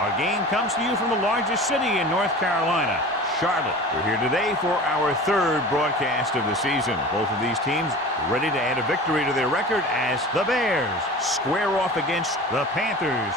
Our game comes to you from the largest city in North Carolina, Charlotte. We're here today for our third broadcast of the season. Both of these teams ready to add a victory to their record as the Bears square off against the Panthers.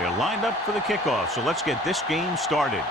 They're lined up for the kickoff, so let's get this game started.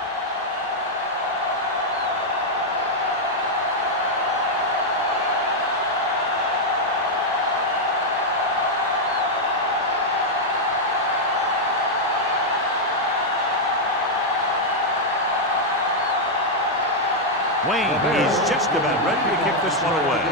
Wayne is just about ready to kick this one away.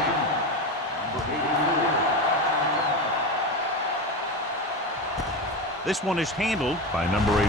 This one is handled by number 84.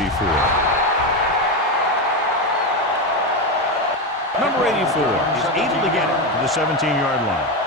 Number 84 is able to get it to the 17-yard line.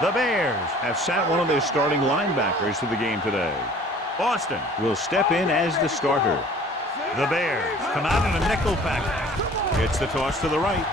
The Bears have sat one of their starting linebackers to the game today. Austin will step in as the starter. The Bears come out in a nickel package. It's the toss to the right.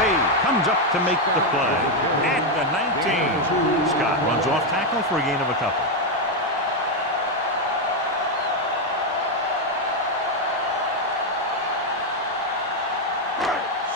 Wade comes up to make the play. At the 19. Scott runs off tackle for a gain of a couple.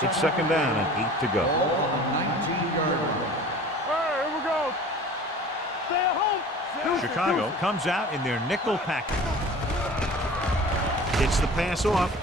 It's second down and 8 to go. 19-yard line. Chicago comes out in their nickel package. Gets the pass off.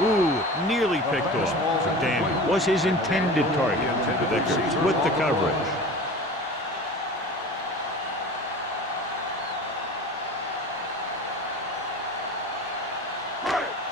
Ooh, nearly picked off. So damn, was his intended target. The Vickers with the coverage.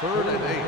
Third and 8.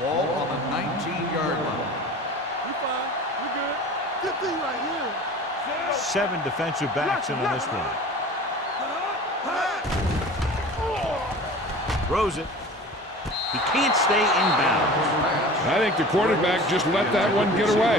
Ball on the 19-yard line. We're fine. We're good. Good thing right here. 7 defensive backs in on this one. Throws it. He can't stay in bounds. I think the quarterback just let that one get away.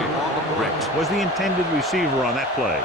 Ricks was the intended receiver on that play.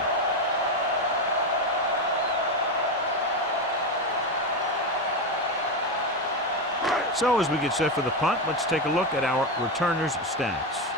So as we get set for the punt, let's take a look at our returners' stats.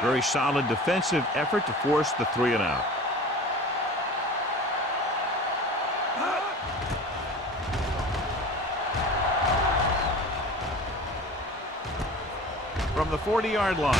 Very solid defensive effort to force the 3 and out. From the 40-yard line,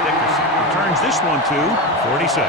Dickerson returns this one to 46.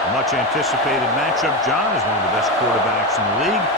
A much anticipated matchup. John is one of the best quarterbacks in the league.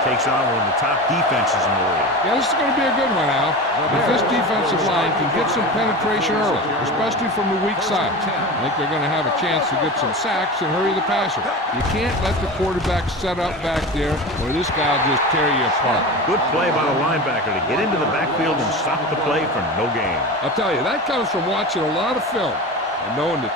Takes on one of the top defenses in the league. Yeah, this is going to be a good one, Al. If this defensive line can get some penetration early, especially from the weak side, I think they're going to have a chance to get some sacks and hurry the passer. You can't let the quarterback set up back there, or this guy will just tear you apart. Good play by the linebacker to get into the backfield and stop the play for no gain. I'll tell you, that comes from watching a lot of film and knowing the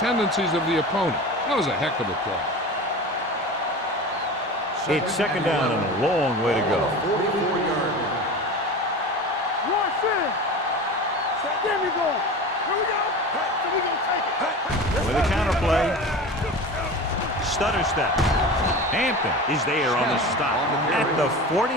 tendencies of the opponent. That was a heck of a play. It's second down and a long way to go. 44-yard line. There we go. Here we go. Here we go. Take it. With a counter play. Stutter step. Hampton is there on the stop at the 49.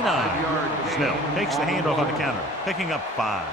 Snell takes the handoff on the counter, picking up 5.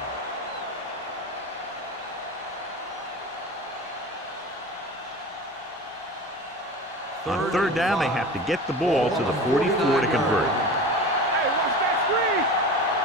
On third down, they have to get the ball to the 44 to convert. Hey, watch that screen.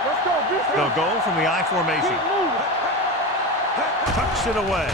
Let's go. They'll go from the I formation. Tucks it away.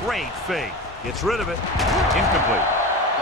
Great fake. Gets rid of it. Incomplete.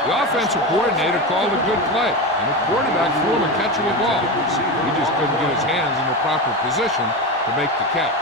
The offensive coordinator called a good play, and the quarterback threw him a catchable ball. He just couldn't get his hands in the proper position to make the catch.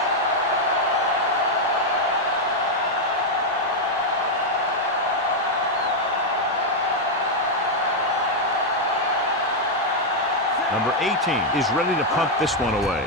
Number 18 is ready to punt this one away.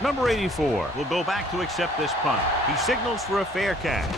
Number 84 will go back to accept this punt. He signals for a fair catch.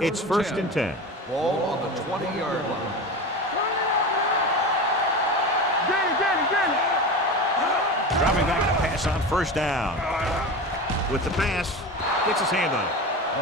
It's first and 10. Ball on the 20-yard line. Get it. Dropping back to pass on first down. With the pass, gets his hand on it.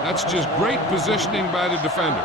That's just great positioning by the defender.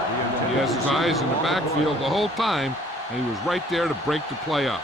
He has his eyes in the backfield the whole time, and he was right there to break the play up.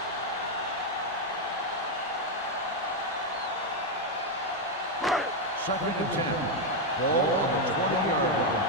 Second and 10. Ball on the 20-yard line.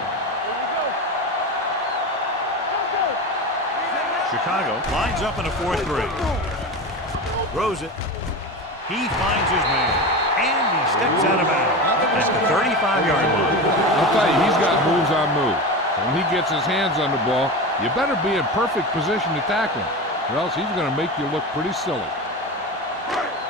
Chicago lines up in a 4-3. Throws it. He finds his man. And he steps out of bounds at the 35-yard line. I'll tell you, he's got moves on moves. When he gets his hands on the ball, you better be in perfect position to tackle him, or else he's going to make you look pretty silly.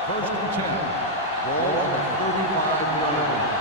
First and 10. Ball on the 35-yard line.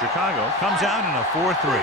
Chicago comes out in a 4-3.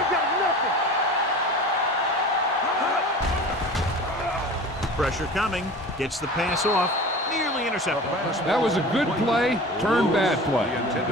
Pressure coming. Gets the pass off. Nearly intercepted. That was a good play, turned bad play.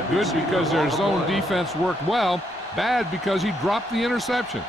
Good because their zone defense worked well. Bad because he dropped the interception.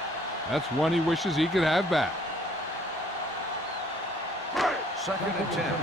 That's one he wishes he could have back. Second and 10.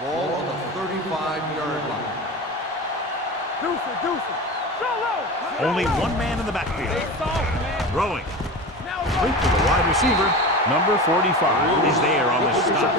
Ball on the 35-yard line. Only one man in the backfield. Throwing. Complete to the wide receiver. Number 45 is there on the stop.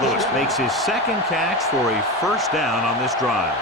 Lewis makes his second catch for a first down on this drive.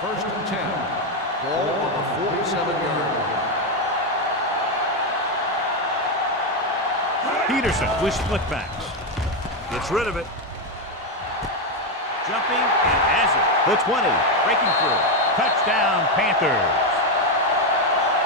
First and 10. Ball on the 47-yard line. Peterson with splitbacks. Gets rid of it. Jumping and has it. The 20. Breaking through. Touchdown, Panthers.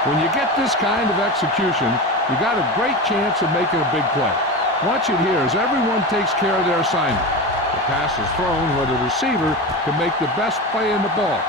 When you get this kind of execution, you got a great chance of making a big play. Watch it here as everyone takes care of their assignment. The pass is thrown where the receiver can make the best play in the ball,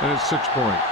and it's 6 points.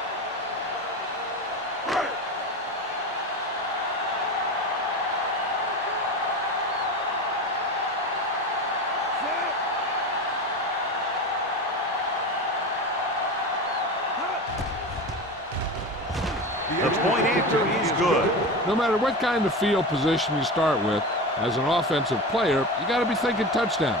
The point after is good. No matter what kind of field position you start with, as an offensive player, you got to be thinking touchdown.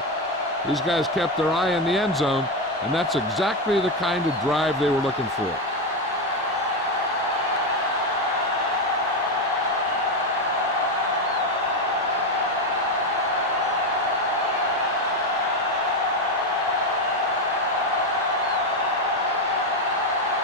These guys kept their eye on the end zone, and that's exactly the kind of drive they were looking for.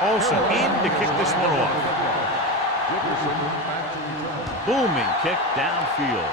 Olsen in to kick this one off. Booming kick downfield.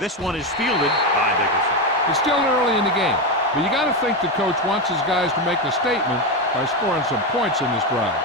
This one is fielded by Dickerson. It's still early in the game, but you got to think the coach wants his guys to make a statement by scoring some points in this drive.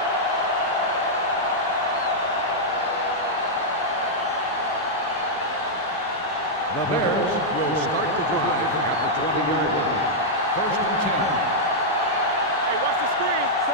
The Bears will start the drive at the 20-yard line. First and 10.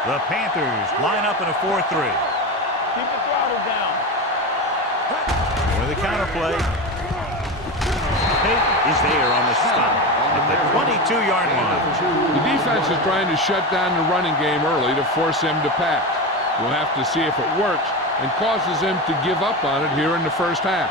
The Panthers line up in a 4-3. Keep the throttle down. With the counterplay. Tate is there on the stop at the 22-yard line. The defense is trying to shut down the running game early to force him to pass. We'll have to see if it works and causes him to give up on it here in the first half.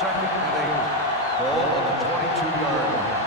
Second and 8. Ball on the 22-yard line.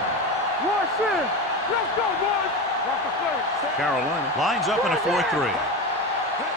Rush in. Let's go, boys. Carolina lines up in a 4-3.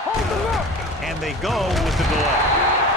Hold the look. And they go with the delay.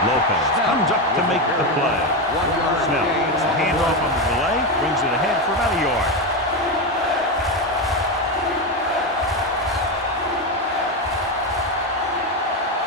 Lopez comes up to make the play. 1 yard Snell gain. gets the handoff on the delay, brings it ahead for about a yard.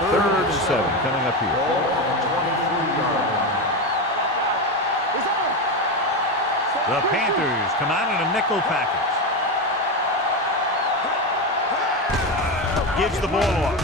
Third and 7 coming up here. Ball on the 23-yard line. The Panthers come out in a nickel package. Gives the ball off.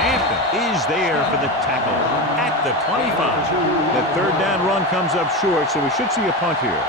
Hampton is there for the tackle at the 25. The third down run comes up short, so we should see a punt here.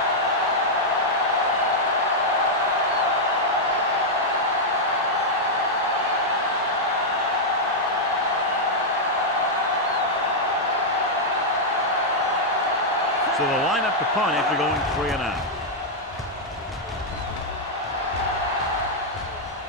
So they'll line up to punt after going 3 and out.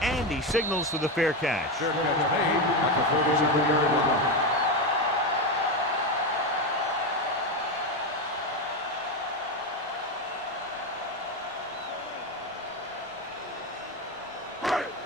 And he signals for the fair catch. Fair catch made at the 47-yard line.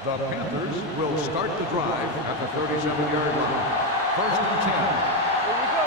The Panthers will start the drive at the 37-yard line. First and 10. Here we go.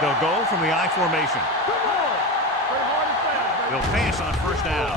They'll go from the I formation. Come on. Play hard and fast, baby. They'll pass on first down.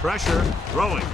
Pressure, throwing.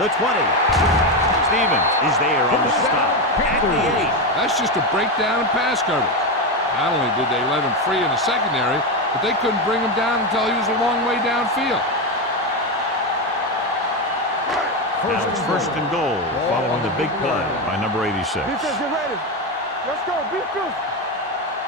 The 20. Stevens is there on the stop. At the 8. That's just a breakdown in pass coverage. Not only did they let him free in the secondary, but they couldn't bring him down until he was a long way downfield. Now it's first and goal, following the big play by number 86. Defense, get ready. Let's go. Be fierce.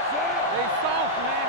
Stay soft, man.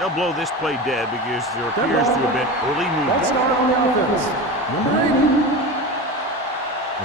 They'll blow this play dead because there appears to have been early movement. Start on the offense. Number 80.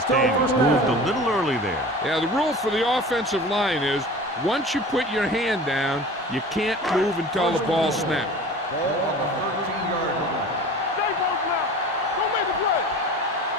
Daniels moved a little early there. Yeah, the rule for the offensive line is once you put your hand down, you can't move until the ball snaps. Ball on the 13-yard line. Stay both now. Don't make the play.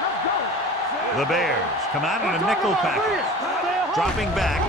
Let's go. The Bears come out in a nickel package. Dropping back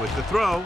with the throw,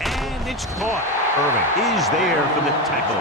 and it's caught. Irving is there for the tackle.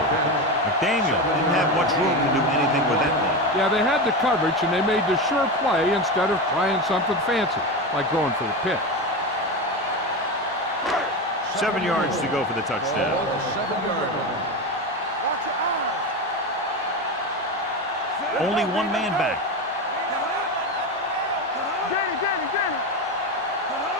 McDaniel didn't have much room to do anything with that one. Yeah, they had the coverage, and they made the sure play instead of trying something fancy, like going for the pick. 7 yards to go for the touchdown. Ball on the 7-yard line. Watch your eyes. Only one man back. Danny.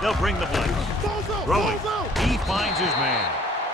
They'll bring the blitz. Throwing. He finds his man.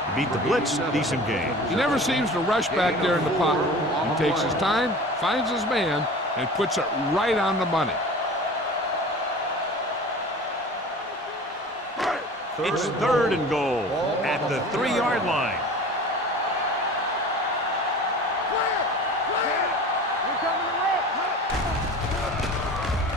To beat the blitz, decent game. He never seems to rush back there in the pocket. He takes his time, finds his man, and puts it right on the money. It's third and goal at the 3-yard line.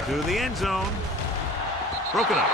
To the end zone. Broken up.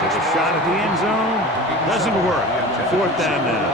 Takes a shot at the end zone. Doesn't work. 4th down now.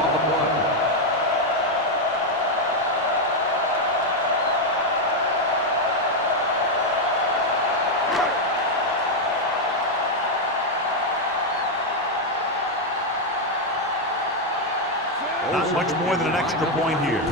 Not much more than an extra point here.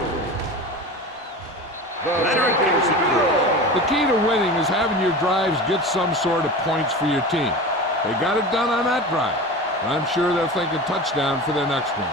Leonard kicks it through. The key to winning is having your drives get some sort of points for your team. They got it done on that drive. And I'm sure they're thinking touchdown for their next one.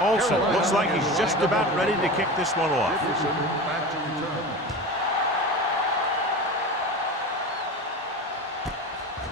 Olsen looks like he's just about ready to kick this one off. Dickerson back to return.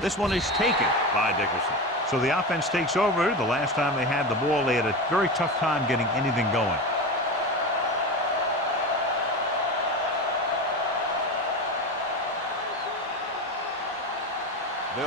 This one is taken by Dickerson. So the offense takes over. The last time they had the ball, they had a very tough time getting anything going.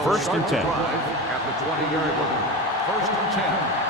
First and 10. At the 20-yard line. First and 10.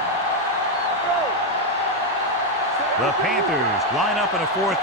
The Panthers line up in a 4-3.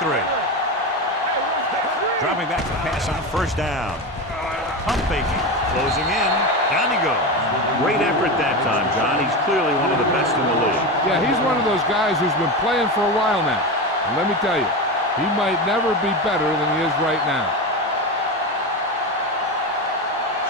Dropping back to pass on first down. Pump faking, closing in. Down he goes. Great effort that time, John. He's clearly one of the best in the league. Yeah, he's one of those guys who's been playing for a while now. And let me tell you, he might never be better than he is right now.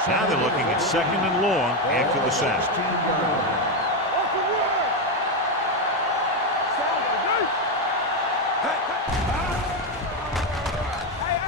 Now they're looking at 2nd and long after the sack.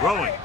Throwing.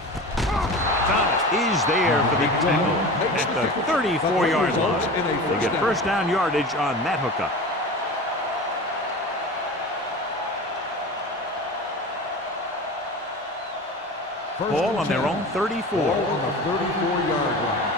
Thomas is there for the tackle at the 34-yard line. They get first down yardage on that hookup. Ball on their own 34. Ball on the 34-yard line.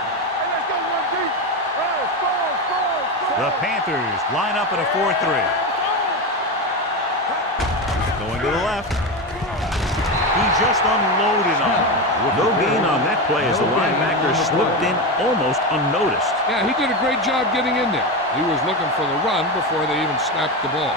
The Panthers line up in a 4-3. Going to the left. He just unloaded on him. No gain on that play as the linebacker slipped in almost unnoticed. Yeah, he did a great job getting in there. He was looking for the run before they even snapped the ball.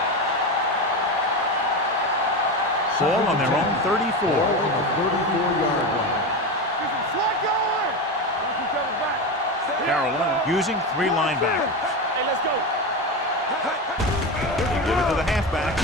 Ball on their own 34. On the 34-yard line. Slot going. Watch each other back. Carolina using 3 linebackers. Hey, let's go. They give it to the halfback.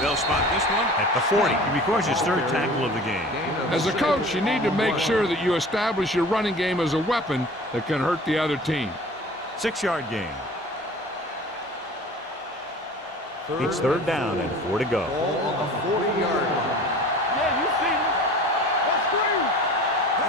They'll spot this one at the 40. He records his 3rd tackle of the game. As a coach, you need to make sure that you establish your running game as a weapon that can hurt the other team. 6-yard gain. It's 3rd down and 4 to go. Ball on the 40-yard line. Yeah, you see me. Let's scream.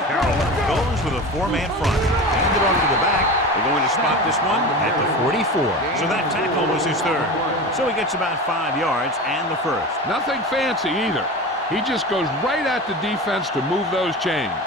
Carolina goes with a 4-man front. Hand it off to the back. They're going to spot this one at the 44. So that tackle was his 3rd. So he gets about 5 yards and the 1st. Nothing fancy either. He just goes right at the defense to move those chains.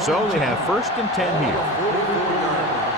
So they have 1st and 10 here. 44-yard line.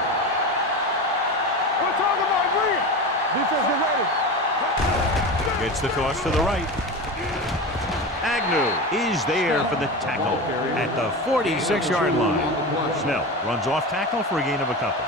We're talking about green. Defense get ready. Gets the toss to the right. Agnew is there for the tackle at the 46-yard line. Snell runs off tackle for a gain of a couple.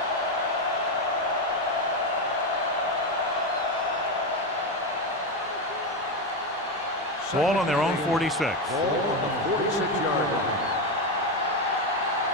Ball on their own 46. Ball on the 46-yard line.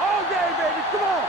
All day, baby. Come on.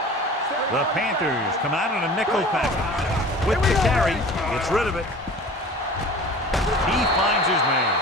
The Panthers come out in a nickel package. With the carry, gets rid of it. He finds his man.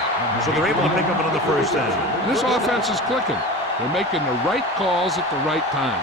So they're able to pick up another 1st down. This offense is clicking. They're making the right calls at the right time.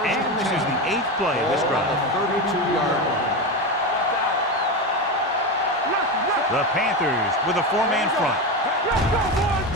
And this is the 8th play of this drive. 32-yard line. The Panthers with a 4-man front. Let's go, boys.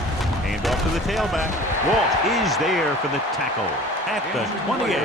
Hand off to the tailback. Walsh is there for the tackle at the 28.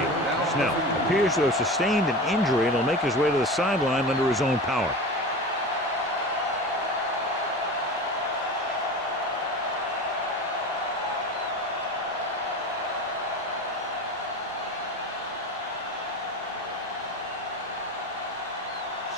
Snell appears to have sustained an injury and will make his way to the sideline under his own power.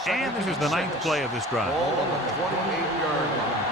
And this is the 9th play of this drive. Ball on the 28-yard line.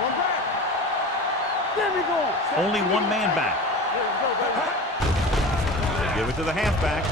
One back. There we go. Only 1 man back. Here we go, baby. They give it to the halfback.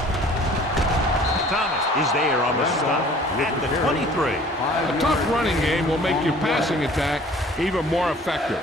Thomas is there on the stop at the 23. A tough running game will make your passing attack even more effective.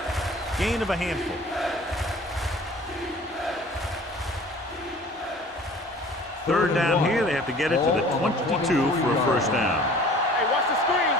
Gain of a handful. Third down here. They have to get it to the 22 for a 1st down. Hey, watch the screen.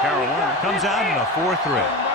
Carolina comes out in a 4-3.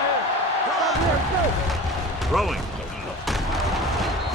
Throwing.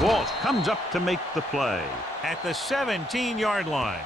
Walsh comes up to make the play at the 17-yard line.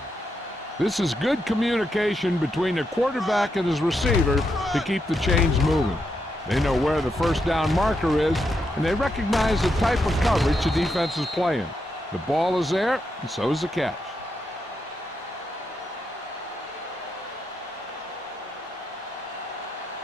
This is good communication between the quarterback and his receiver to keep the chains moving. They know where the 1st down marker is, and they recognize the type of coverage the defense is playing. The ball is there, and so is the catch.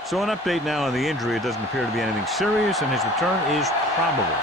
So an update now on the injury. It doesn't appear to be anything serious, and his return is probable.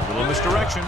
A little misdirection.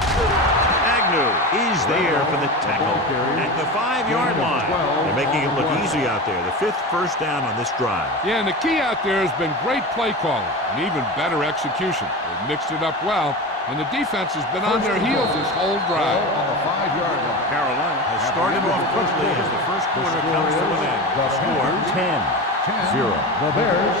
Agnew is there for the tackle at the 5-yard line. They're making it look easy out there. The 5th 1st down on this drive. Yeah, and the key out there has been great play calling and even better execution. They've mixed it up well, and the defense has been on their heels this whole drive. On the 5-yard line. Carolina has started off quickly as the 1st quarter comes to an end. The score 10-0. The Bears,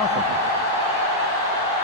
nothing.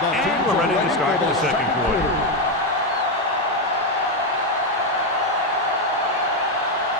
And we're ready to start the 2nd quarter.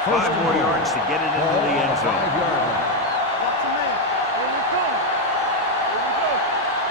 5 more yards to get it into the end zone. 5-yard line. Watch the man. Here we go. Here we go.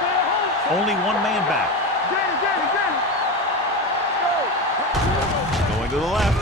Stay at home. Only 1 man back. Get it. Go. Going to the left.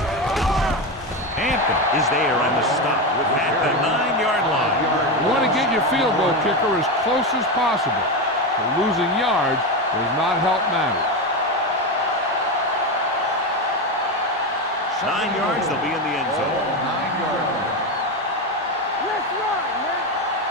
Hampton is there on the stop at the 9-yard line. You want to get your field goal kicker as close as possible. But losing yards does not help matters. 9 yards, they'll be in the end zone. 9-yard line. Let's ride, man.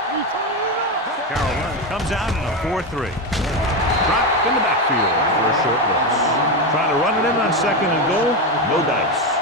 We turn it up. Carolina comes out in a 4-3. dropped in the backfield for a short loss. Trying to run it in on 2nd and goal. No dice.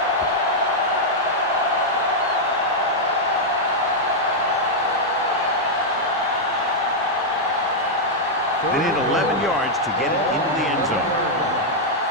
They need 11 yards to get it into the end zone.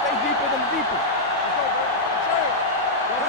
Stay deeper than deeper.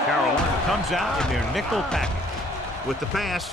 Carolina comes out in their nickel package with the pass.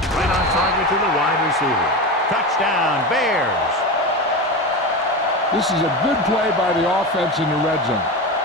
Right on target to the wide receiver. Touchdown, Bears. This is a good play by the offense in the red zone.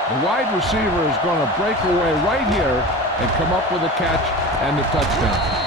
The wide receiver is going to break away right here and come up with a catch and the touchdown.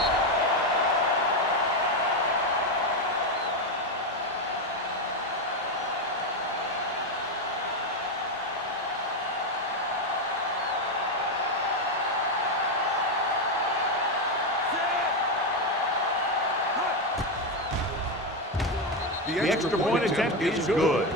The extra point attempt is good.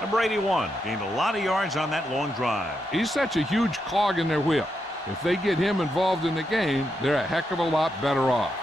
Number 81 gained a lot of yards on that long drive. He's such a huge cog in their wheel. If they get him involved in the game, they're a heck of a lot better off.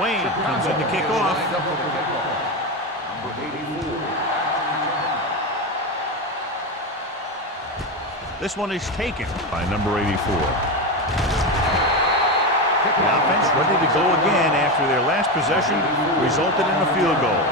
Wayne comes in to kick off. This one is taken by number 84. The offense ready to go again after their last possession resulted in a field goal.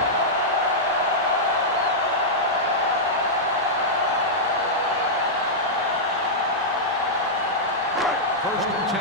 First and 10.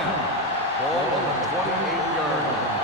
Ball on the 28-yard line.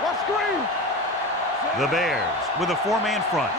What screen? The Bears with a 4-man front.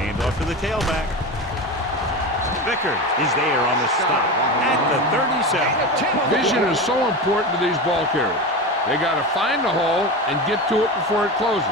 Hand off to the tailback. Vickers is there on the stop at the 37. Vision is so important to these ball carriers. They got to find the hole and get to it before it closes.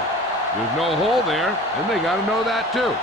There's no hole there, and they got to know that too.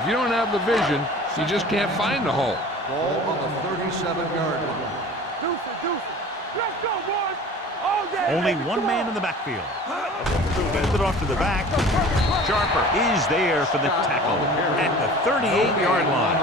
If you don't have the vision, you just can't find the hole. Ball on the 37-yard line. Let's go, boys. All day. Only one man in the backfield. Hands it off to the back. Sharper is there for the tackle at the 38-yard line.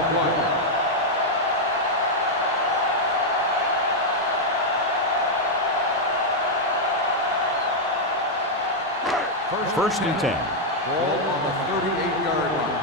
First and 10. Ball on the 38-yard line.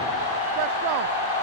Let's go.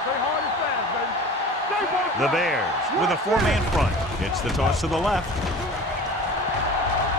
Stay hard and fast, baby. Stay fast. The Bears with a 4-man front. It's the toss to the left.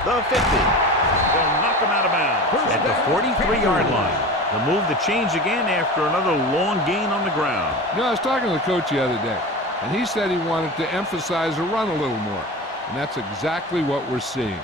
The 50. They'll knock him out of bounds at the 43-yard line. The move to change again after another long gain on the ground. You know, I was talking to the coach the other day, and he said he wanted to emphasize the run a little more. And that's exactly what we're seeing.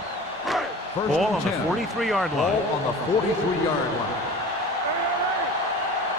First Ball on and the 10. 43-yard line. Ball on the 43-yard line.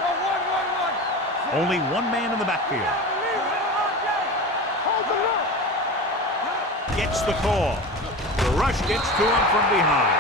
Go, one. Only one man in the backfield. Hold the look. Gets the call. The rush gets to him from behind.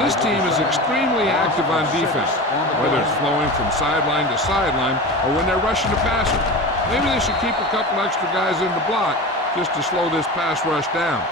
This team is extremely active on defense, whether it's flowing from sideline to sideline or when they're rushing the passer. Maybe they should keep a couple extra guys in the block just to slow this pass rush down.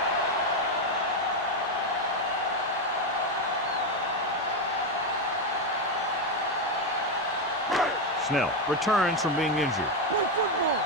Snell returns from being injured. Play football.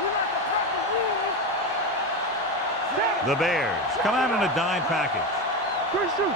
We like to practice rules. The Bears come out in a dime package. Good shoot.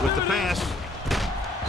With the pass,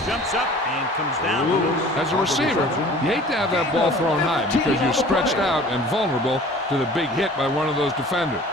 jumps up and comes down. As a receiver, you hate to have that ball thrown high because you're stretched out and vulnerable to the big hit by one of those defenders.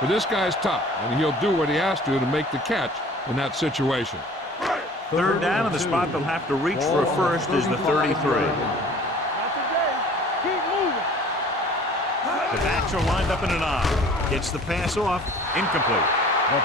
But this guy's tough, and he'll do what he has to make the catch in that situation. Third down, and the spot they'll have to reach for a first is the 33. Not today. Keep moving. The backs are lined up in an I. Gets the pass off. Incomplete.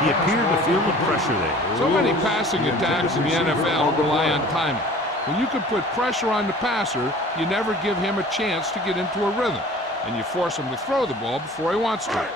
He appeared to feel the pressure there. So many passing attacks in the NFL rely on timing. When you can put pressure on the passer, you never give him a chance to get into a rhythm, and you force him to throw the ball before he wants to.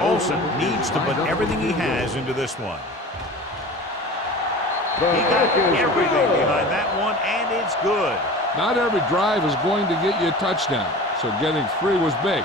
Olsen needs to put everything he has into this one. He got everything behind that one, and it's good. Not every drive is going to get you a touchdown, so getting 3 was big.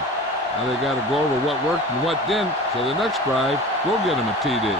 Now they got to go over what worked and what didn't, so the next drive will get them a TD.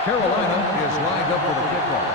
Carolina is lined up for the kickoff.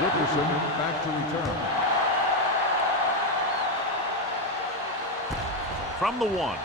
Dickerson back to return. From the 1.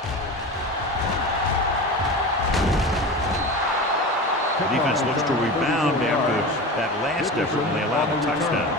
The defense looks to rebound after that last effort when they allowed a touchdown.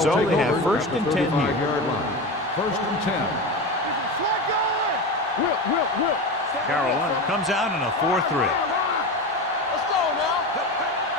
So they have 1st and 10 here. 1st and 10. Carolina comes out in a 4-3. Let's go now.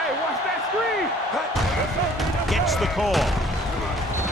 Hey, watch that screen. Gets the call.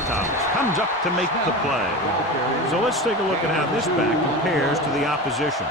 Thomas comes up to make the play. So let's take a look at how this back compares to the opposition.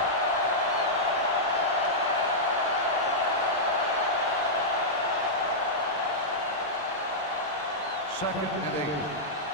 Second and 8.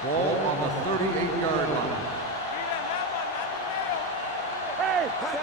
Ball on the 38-yard line.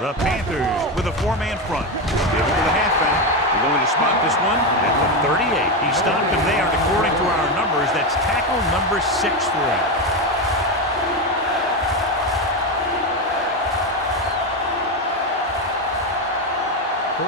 The Panthers with a 4-man front. Give it to the halfback. They're going to spot this one at the 38. He stopped him there, and according to our numbers, that's tackle number 6 for him.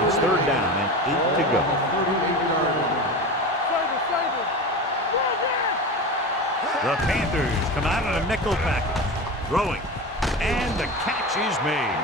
It's 3rd down and 8 to go. The Panthers come out in a nickel package. Throwing. And the catch is made.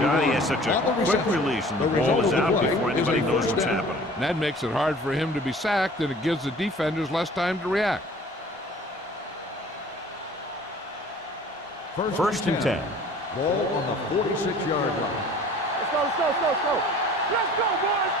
Johnny has such a quick release, and the ball is out before anybody knows what's happening. And that makes it hard for him to be sacked, and it gives the defenders less time to react. 1st and 10. Ball on the 46-yard line. Let's go. Let's go, boys.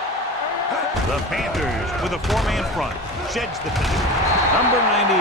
The Panthers with a 4-man front. Sheds the tackle. Number 98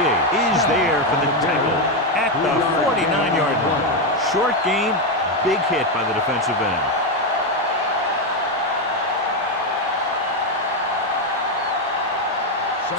is there for the tackle at the 49-yard line. Short game, big hit by the defensive end.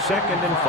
Second and 5.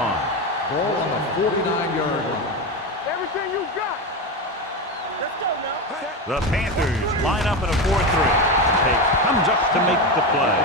Ball on the 49-yard line. Everything you got. Let's go now. The Panthers line up in a 4-3. Tate comes up to make the play.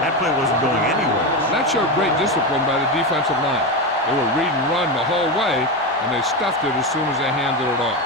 That play wasn't going anywhere. That showed great discipline by the defensive line. They were read and run the whole way, and they stuffed it as soon as they handed it off.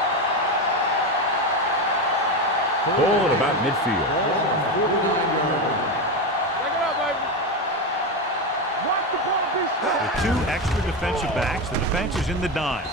Ball at about midfield. Take it up, baby. Watch the ball be With 2 extra defensive backs, the defense is in the dime.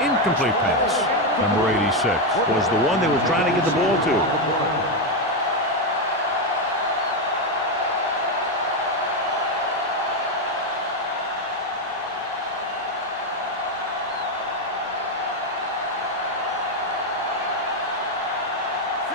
Incomplete pass. Number 86 was the one they were trying to get the ball to.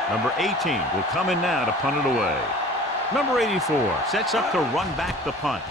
Number 18 will come in now to punt it away. Number 84 sets up to run back the punt.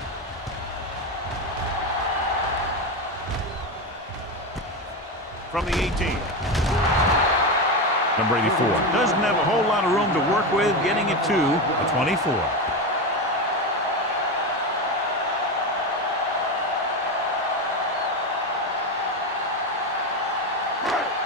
From the 18. Number 84 doesn't have a whole lot of room to work with, getting it to the 24.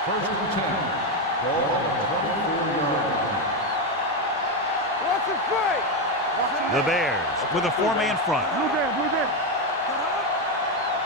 First and 10. Ball on the 24-yard line. Watch it play. The Bears with a 4-man front. Blue down.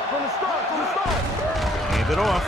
From the start. Hand it off.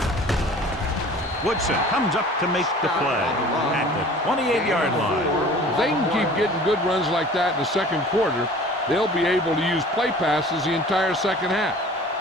Woodson comes up to make the play at the 28-yard line. If they can keep getting good runs like that in the second quarter, they'll be able to use play passes the entire second half,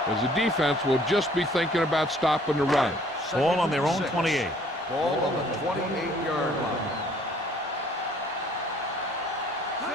as the defense will just be thinking about stopping the run. Ball on their own 28. Ball on the 28-yard line.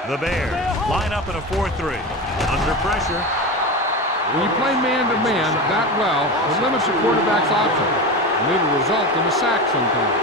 The Bears line up in a 4-3. Under pressure. When you play man-to-man that well, it limits the quarterback's options, and it'll result in a sack sometimes.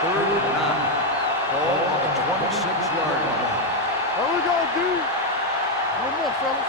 Third and 9. Ball on the 26-yard line. There we go, D. One more, fellas.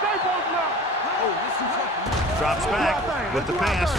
Stay both now. Drops back with the pass.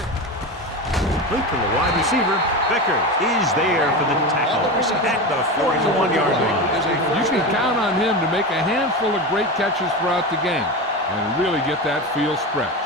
complete to the wide receiver. Vickers is there for the tackle at the 41-yard line. You can count on him to make a handful of great catches throughout the game and really get that field stretched.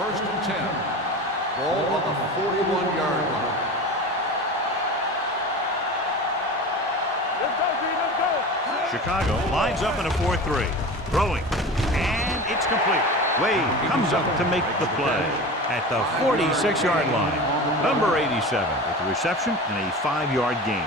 First and 10. Ball on the 41-yard line. Let's go, G. Let's go. Chicago lines up in a 4-3. Throwing. And it's complete. Wade comes up to make the play at the 46-yard line. Number 87 with the reception and a 5-yard gain.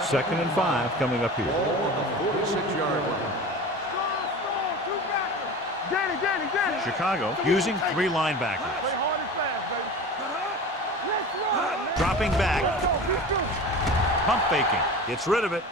Second and 5 coming up here. Ball on the 46-yard line. Get it, get it, get it. Chicago using 3 linebackers. Play hard and fast, baby. Let's run. Dropping back. Pump faking. Gets rid of it.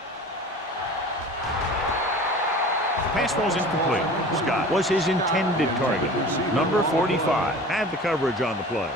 The pass ball's incomplete. Scott was his intended target. Number 45 had the coverage on the play.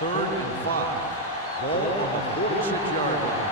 Third and 5. Ball on the 46-yard line.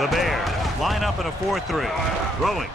The Bears line up in a 4-3. Throwing.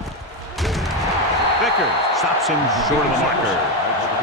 Vickers stops him short of the marker.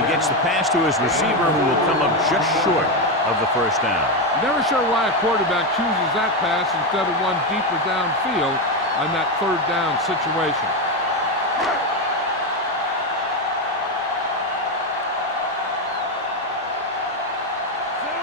He gets the pass to his receiver, who will come up just short of the first down. Never sure why a quarterback chooses that pass instead of one deeper downfield on that third down situation.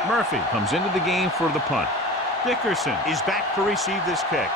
Murphy comes into the game for the punt. Dickerson is back to receive this kick.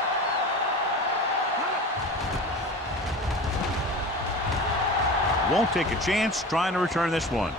Won't take a chance trying to return this one.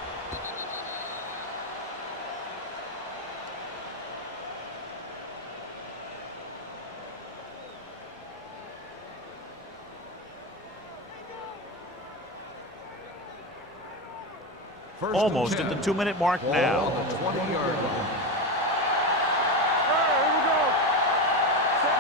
Almost at the 2-minute mark now. Ball on the 20-yard line.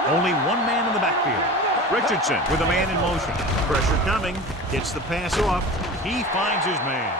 Only one man in the backfield. Richardson with a man in motion. Pressure coming. Gets the pass off. He finds his man.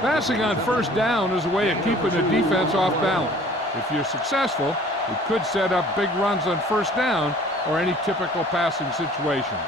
Passing on first down is a way of keeping the defense off balance. If you're successful, it could set up big runs on first down or any typical passing situation.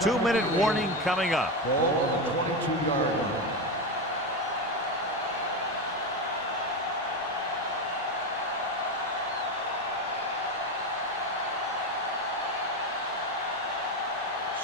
2-minute warning coming up. Ball on the 22-yard line.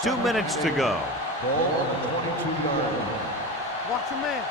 Two minutes to go. Ball on the 22-yard line. Watch your man.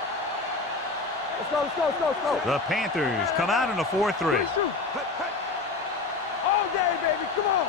Let's go, let's go, let's go, let's go. The Panthers come out in a 4-3. Shoot. All day, baby. Come on.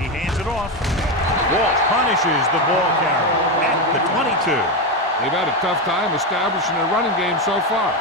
He hands it off. Walsh punishes the ball carrier at the 22. They've had a tough time establishing a running game so far.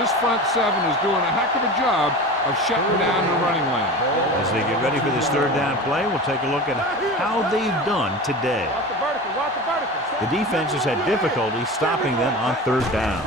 This front seven is doing a heck of a job of shutting down the running lane. As they get ready for this third down play, we'll take a look at how they've done today. Watch the vertical, watch the vertical. The defense has had difficulty stopping them on third down.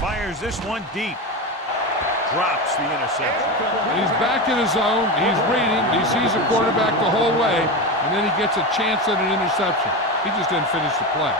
Fires this one deep. Drops the interception. And he's back in his zone. He's reading. He sees the quarterback the whole way, and then he gets a chance at an interception. He just didn't finish the play.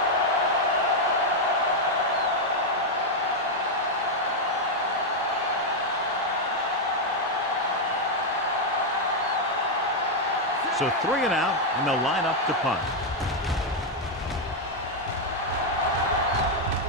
So 3 and out, and they'll line up to punt.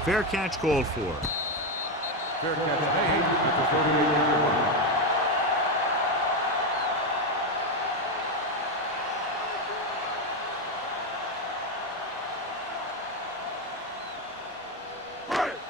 Fair catch called for. Fair catch made at the 38-yard line.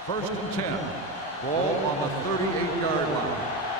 First and 10. Ball on the 38-yard line.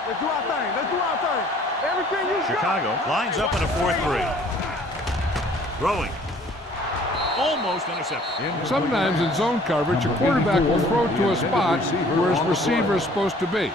Let's do our thing. Let's do our thing. Everything you got. Chicago lines up in a 4-3. Throwing. Almost intercepted. Sometimes in zone coverage, a quarterback will throw to a spot where his receiver is supposed to be.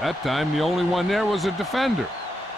That time, the only one there was a defender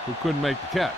who couldn't make the catch.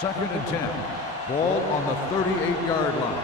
Second and 10. Ball on the 38-yard line.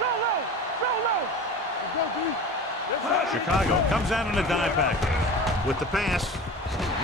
Go low. Go low. Let's go, D. Let's go. Chicago comes out in a dime package. With the pass,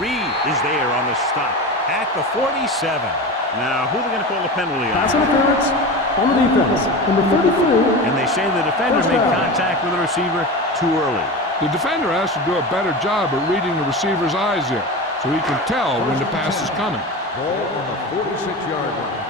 Reed is there on the stop at the 47. Now, who are they going to call the penalty on? Pass interference. On the defense, number 33. And they say the defender made contact with the receiver too early. The defender has to do a better job at reading the receiver's eyes there, so he can tell when the pass is coming. Ball on the 46-yard line.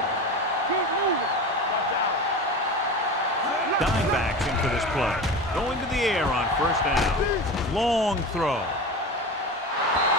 Keep moving. Dime backs into this play. Going to the air on first down. Long throw.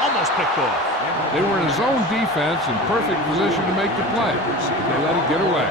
Almost picked off. They were in zone defense in perfect position to make the play. They let it get away.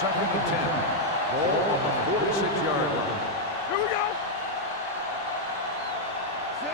Second and 10. Ball on the 46-yard line. Here we go.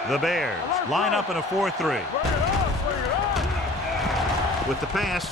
The Bears line up in a 4-3. Bring it on, bring it on. With the pass.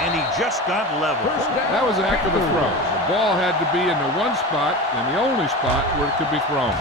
And he just got level. That was a heck of a throw. The ball had to be in the one spot and the only spot where it could be thrown.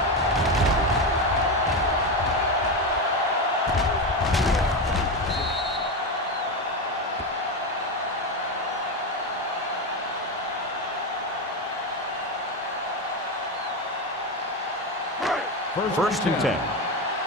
First and 10.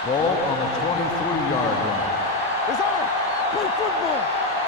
Ball on the 23-yard line. It's on. Play football.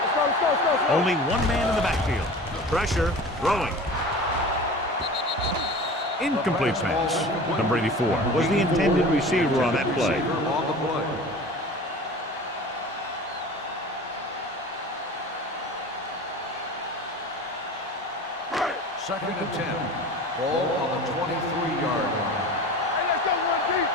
Let's go, let's go, let's go, let's go. Only one man in the backfield. Pressure, throwing. Incomplete pass. Number 84 was the intended receiver on that play. On the play. Second and 10. Ball on the 23-yard line. Hey, let's go, one deep.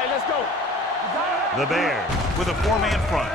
Hey, let's go. You got it? The Bears with a four-man front.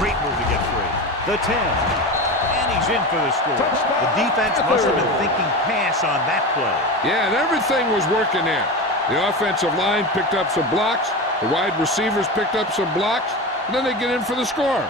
Great move to get free. The 10. And he's in for the score. The defense must have been thinking pass on that play. Yeah, and everything was working there. The offensive line picked up some blocks. The wide receivers picked up some blocks. And then they get in for the score.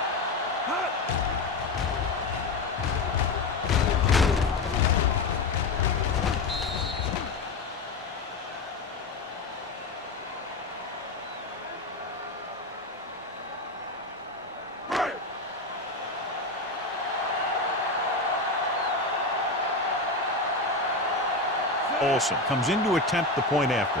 Olsen comes in to attempt the point after.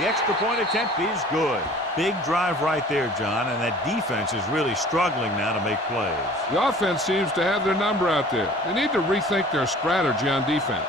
The extra point attempt is good. Big drive right there, John, and that defense is really struggling now to make plays. The offense seems to have their number out there. They need to rethink their strategy on defense.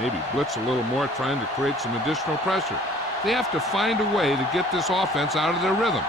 Maybe blitz a little more, trying to create some additional pressure. They have to find a way to get this offense out of their rhythm.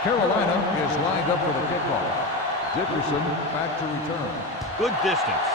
Carolina is lined up for the kickoff. Dickerson back to return. Good distance.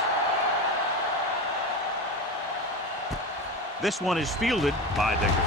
This one is fielded by Dickerson.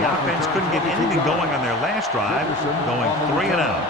The offense couldn't get anything going on their last drive, going 3 and out.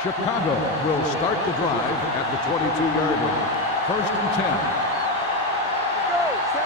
Chicago will start the drive at the 22-yard line. First and 10.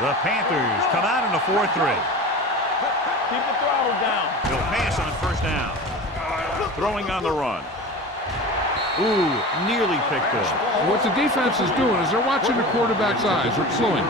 The Panthers come out in a 4-3. Keep the throttle down. They'll pass on first down. Throwing on the run. Ooh, nearly picked off. What the defense is doing is they're watching the quarterback's eyes. They're cluing.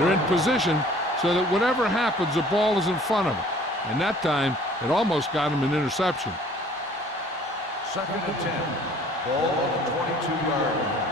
They're in position so that whatever happens, the ball is in front of them. And that time, it almost got him an interception. Second and 10. Ball on the 22-yard line.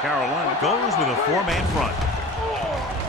Carolina goes with a four-man front.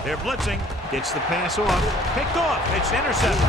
They're blitzing. Gets the pass off. Picked off. It's intercepted.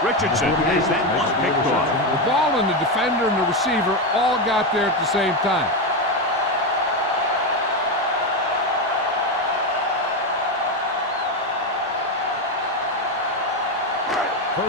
Richardson has that one picked off. The ball and the defender and the receiver all got there at the same time.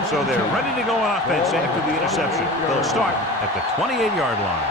So they're ready to go on offense after the interception. They'll start at the 28-yard line.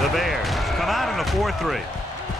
The Bears come out in a 4-3.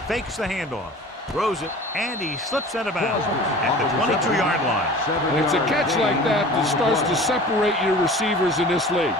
Fakes the handoff. Throws it, and he slips out of bounds at the 22-yard line. And it's a catch like that that starts to separate your receivers in this league.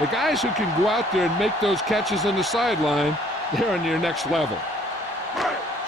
The guys who can go out there and make those catches on the sideline, they're on your next level.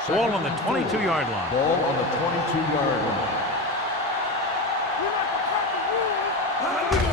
Ball on the 22-yard line. Ball on the 22-yard line.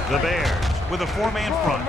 The Bears with a 4-man front.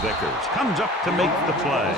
Vickers comes up to make the play.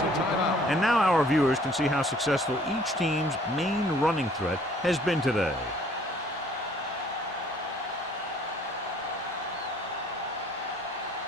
And now our viewers can see how successful each team's main running threat has been today.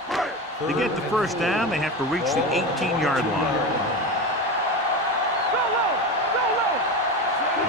To get the first down, they have to reach the 18-yard line.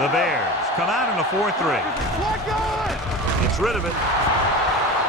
The Bears come out in a 4-3. Gets rid of it.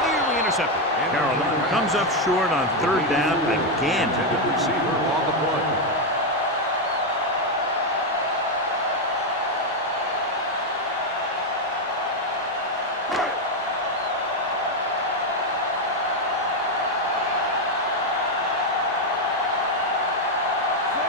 Nearly intercepted. Carolina comes up short on 3rd down again. Receiver on the play.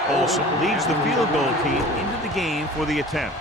Olsen leads the field goal team into the game for the attempt.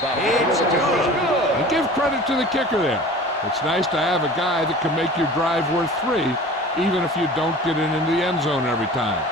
It's good. And give credit to the kicker there. It's nice to have a guy that can make your drive worth 3, even if you don't get it into the end zone every time.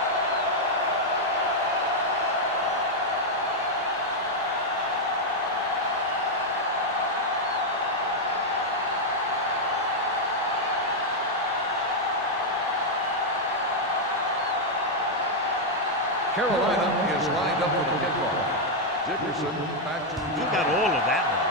Carolina is lined up for the kickoff. Dickerson back to He got all of that one.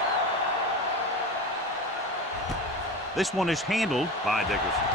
This one is handled by Dickerson.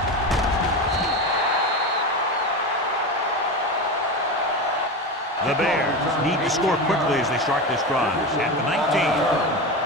The Bears need to score quickly as they start this drive at the 19.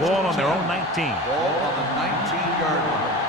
Ball on their own 19. Ball on the 19-yard line.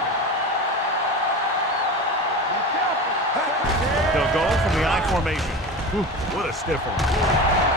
They'll go from the I formation. Whew, what a stiff one.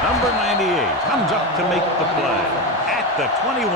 Number 98 comes up to make the play at the 21.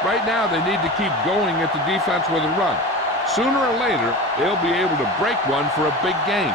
Right now, they need to keep going at the defense with a run. Sooner or later, they'll be able to break one for a big gain.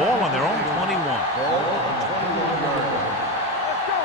Ball on their own 21. Ball on the 21-yard line. Let's go.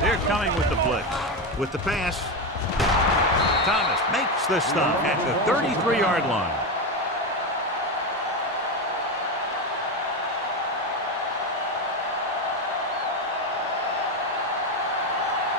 They're coming with the blitz. With the pass, Thomas makes the stop at the 33-yard line.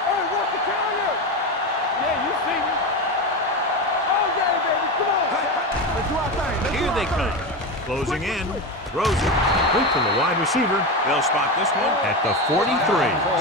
Hey, what's the carrier? Yeah, you see me. All day, baby. Come on. Let's do our thing. Here they come. Closing in. Throws it. Complete to the wide receiver. They'll spot this one at the 43.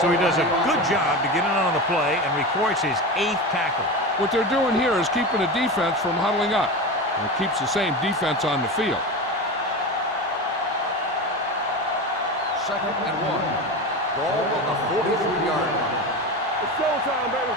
So he does a good job to get in on the play and records his 8th tackle. What they're doing here is keeping the defense from huddling up. And it keeps the same defense on the field. 2nd and 1. Ball on the 43-yard line. It's showtime, baby.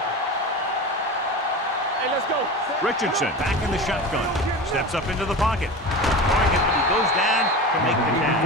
Hey, let's go. Richardson back in the shotgun. Steps up into the pocket. Target, but he goes down to make the catch.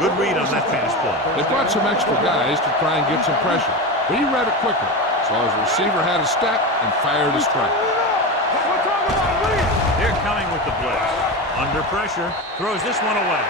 Good read on that pass play. They brought some extra guys to try and get some pressure. But he read it quicker. So his receiver had a step and fired a strike. We're talking about win. They're coming with the blitz. Under pressure. Throws this one away.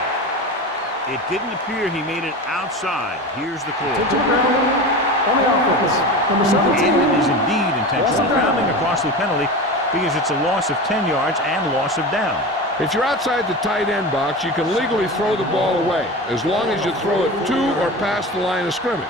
It didn't appear he made it outside. Here's the call. To the ground on the offense. Number 17. And it is indeed intentional. Grounding a costly penalty because it's a loss of 10 yards and loss of down. If you're outside the tight end box, you can legally throw the ball away, as long as you throw it to or past the line of scrimmage.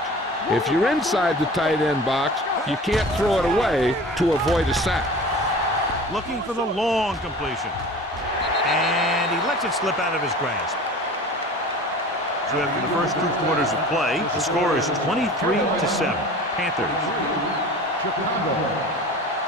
If you're inside the tight end box, you can't throw it away to avoid a sack. Looking for the long completion. And he lets it slip out of his grasp. So after the first 2 quarters of play, the score is 23-7. Panthers. Chicago.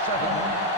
7.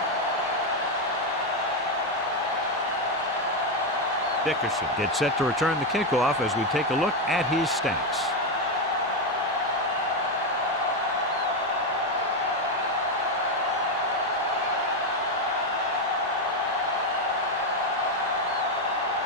Dickerson gets set to return the kickoff as we take a look at his stats.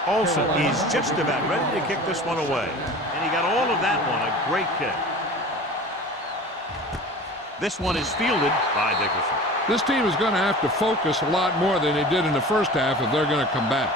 Olsen is just about ready to kick this one away. And he got all of that one, a great kick. This one is fielded by Dickerson. This team is going to have to focus a lot more than they did in the first half if they're going to come back.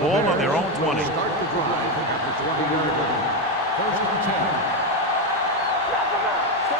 Ball on their own 20. Start the drive at the 20-yard line. 1st and 10.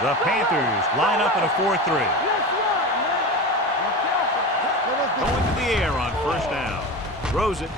The Panthers line up in a 4-3. Going to the air on first down. Throws it.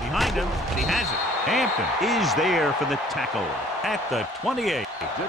Behind him, and he has it. Hampton is there for the tackle at the 28.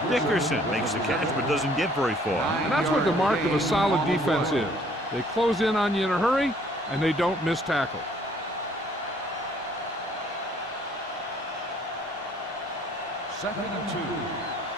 Dickerson makes the catch but doesn't get very far. And that's what the mark of a solid defense is. They close in on you in a hurry, and they don't miss tackle. Second and 2.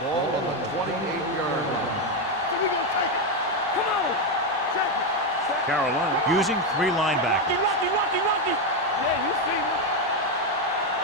Ball on the 28-yard line. Come on. Check it. Carolina using 3 linebackers. Rocky. Yeah, you see me.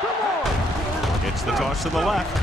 Come on. It's the toss to the left.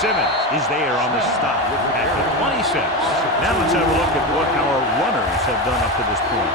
Simmons is there on the stop at the 26. Now let's have a look at what our runners have done up to this point.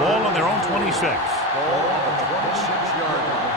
Ball on their own 26. Ball on the 26-yard line.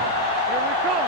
Here we come.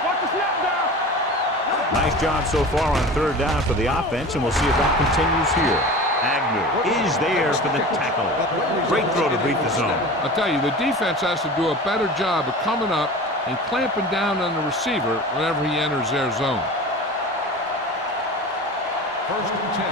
Watch the snap down. Nice job so far on third down for the offense, and we'll see if that continues here. Agnew is there for the tackle. Great throw to beat the zone. I'll tell you, the defense has to do a better job of coming up and clamping down on the receiver whenever he enters their zone. First and 10.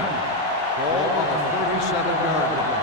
Ball on the 37-yard line.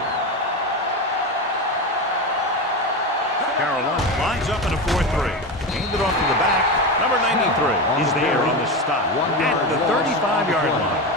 Carolina lines up in a 4-3. Handed off to the back. Number 93 is there on the stop at the 35-yard line.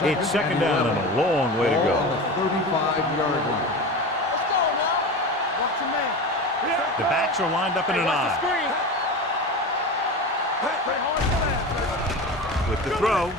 It's second down and a long way to go. On the 35-yard line. Let's go now. Watch your man. The backs are lined up in an Watch the eye. screen. Play hard for that. With the throw,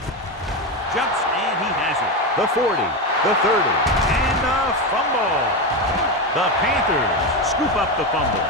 jumps and he has it. The 40, the 30, and a fumble. The Panthers scoop up the fumble.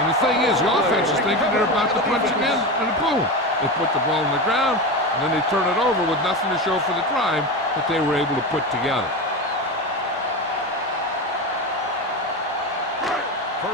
And the thing is, the offense is thinking they're about to punch again, and boom, they put the ball on the ground, and then they turn it over with nothing to show for the drive that they were able to put together.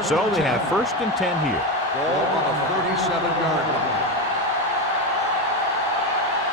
So they have first and 10 here. Ball on the 37-yard line.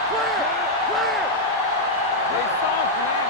Clear. Stay soft, man.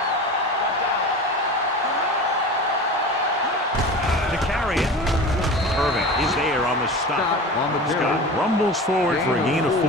Watch out. To carry it, Irving is there on the stop. Scott rumbles forward for a gain of 4.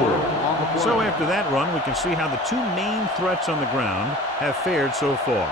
So after that run, we can see how the 2 main threats on the ground have fared so far.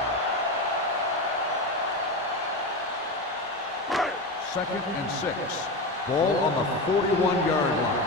Second and 6. Ball on the 41-yard line.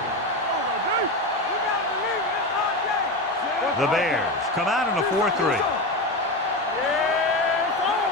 The Bears come out in a 4-3. Yeah, it's on.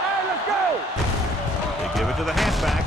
Hey, let's go. They give it to the halfback.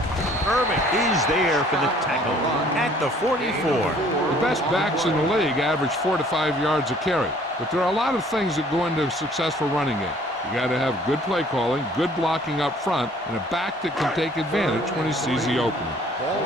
Irving is there for the tackle at the 44. The best backs in the league average 4 to 5 yards a carry, but there are a lot of things that go into a successful running game. You got to have good play calling, good blocking up front, and a back that can take advantage when he sees the opening.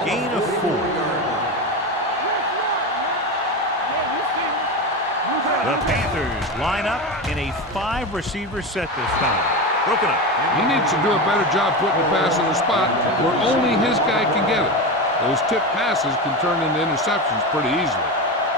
Gain of 4. The Panthers line up in a 5-receiver set this time. Broken up. He needs to do a better job putting the pass in the spot where only his guy can get it. Those tip passes can turn into interceptions pretty easily.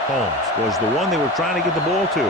Holmes was the one they were trying to get the ball to.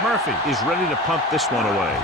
Murphy is ready to punt this one away.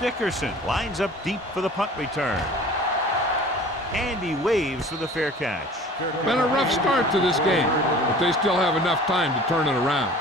Dickerson lines up deep for the punt return. And he waves for the fair catch. Been a rough start to this game, but they still have enough time to turn it around.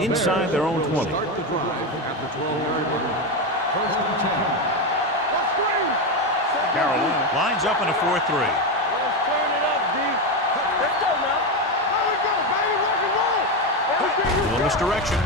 Inside their own 20. Start the drive at the 12-yard line. First and 10. Carolina lines up in a 4-3. Let's turn it up, D. Let's go now. There we go, baby. Rock and roll. Everything you Little misdirection.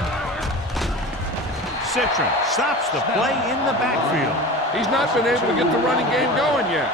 Citron stops the play in the backfield. He's not been able to get the running game going yet.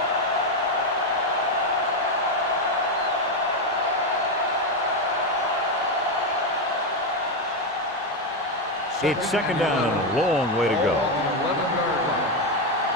It's second down and a long way to go. On the 11-yard line.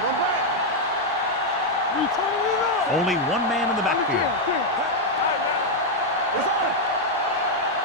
Run back. You turning it up. Only one man in the backfield.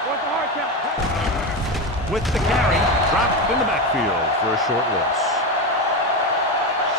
What's the hard count? With the carry, dropped in the backfield for a short loss.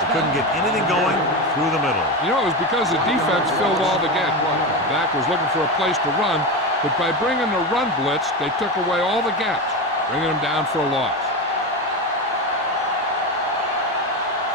They couldn't get anything going through the middle. You know, it was because the defense filled all the gaps. The back was looking for a place to run, but by bringing the run blitz, they took away all the gaps, bringing them down for a loss.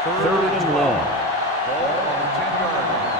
Third and long. Ball on the 10-yard line.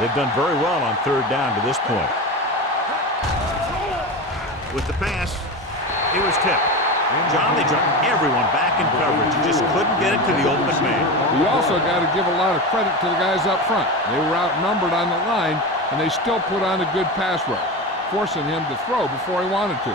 They've done very well on third down to this point. With the pass, it was tipped. John, they dropped everyone back in coverage. You just couldn't get it to the open man. You also got to give a lot of credit to the guys up front. They were outnumbered on the line, and they still put on a good pass rush, forcing him to throw before he wanted to.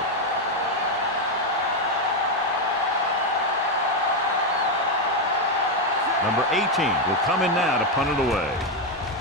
Number 18 will come in now to punt it away.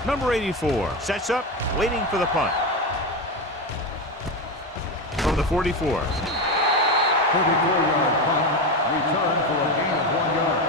Number 84 sets up, waiting for the punt. From the 44. 44-yard punt, return for a gain of 1 yard.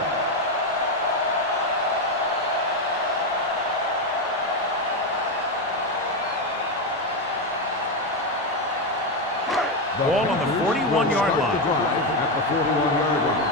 Ball on the 41-yard line. At the 41-yard line.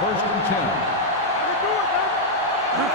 First and 10.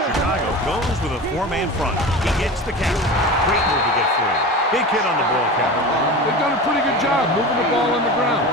Chicago goes with a four-man front. He gets the catch. Great move to get free. Big hit on the ball carrier. They've done a pretty good job moving the ball on the ground.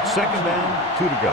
It's second down, 2 to go.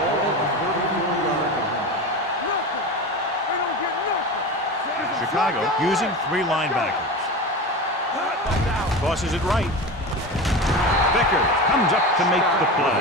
Chicago using 3 linebackers. Tosses it right. Vickers comes up to make the play.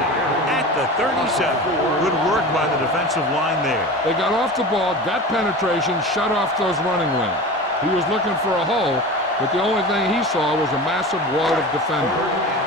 At the 37. Good work by the defensive line there. They got off the ball, got penetration, shut off those running lanes. He was looking for a hole, but the only thing he saw was a massive wall of defenders.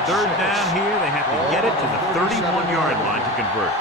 Third down here, they have to get it to the 31-yard line to convert.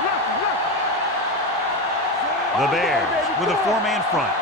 The Bears with a four-man front.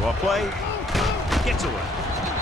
Well play, gets away.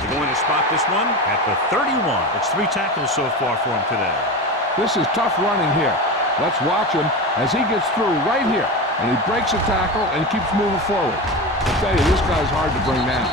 They're going to spot this one at the 31. It's 3 tackles so far for him today. This is tough running here. Let's watch him as he gets through right here. And he breaks a tackle and keeps moving forward. I tell you, this guy's hard to bring down.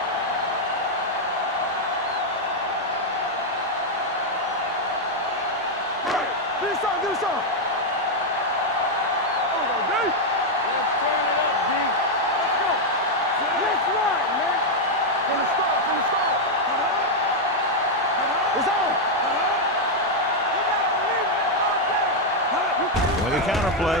With a counter play.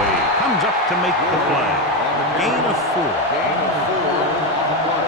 Wade comes up to make the play. Gain of 4. On the play.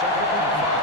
Second and 5.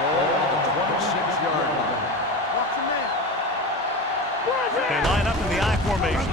Ball on the 26-yard line. They line up in the I formation.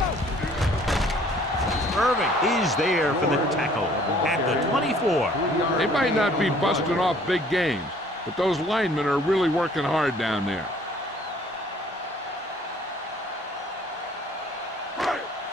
Irving is there for the tackle at the 24. They might not be busting off big games, but those linemen are really working hard down there.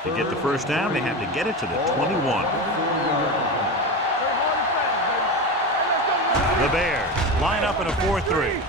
To get the first down, they have to get it to the 21. The Bears line up in a 4-3.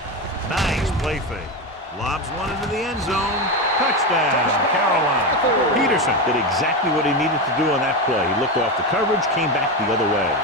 Nice play fake. Lobs one into the end zone. Touchdown, Carolina. Peterson did exactly what he needed to do on that play. He looked off the coverage, came back the other way.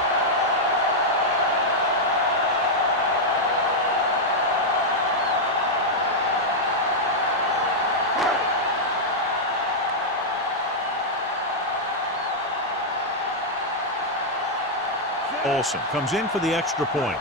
Olsen comes in for the extra point.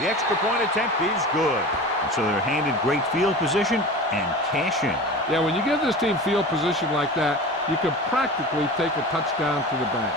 The extra point attempt is good. And so they're handed great field position and cash in. Yeah, when you give this team field position like that, you can practically take a touchdown to the bank.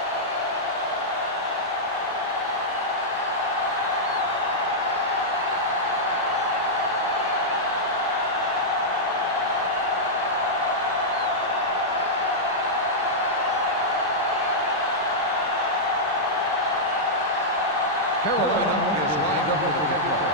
Carolina is lined up with the kickoff.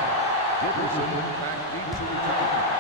Dickerson back deep to return.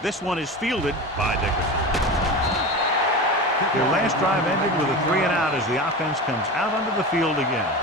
This one is fielded by Dickerson. Their last drive ended with a 3-and-out as the offense comes out onto the field again.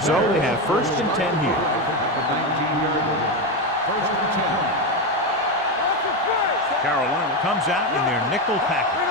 So they have 1st and 10 here. First and 10. Carolina comes out in their nickel package.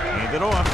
Hand it off.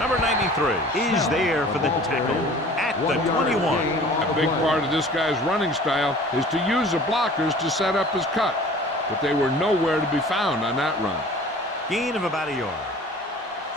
Number 93 is there for the tackle at the 21. A big part of this guy's running style is to use the blockers to set up his cut, but they were nowhere to be found on that run. Gain of about a yard.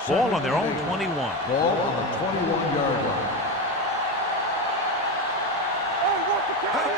Ball on their own 21. Ball on the 21-yard line.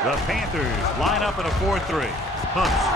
The Panthers line up in a 4-3. Hunts.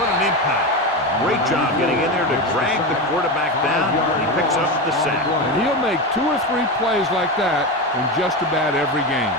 What an impact. Great job getting in there to drag the quarterback down. He picks up the sack. And he'll make 2 or 3 plays like that in just about every game.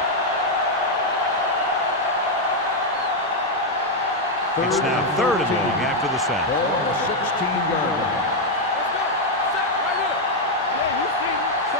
It's now 3rd and long after the sack. Ball on the 16-yard line.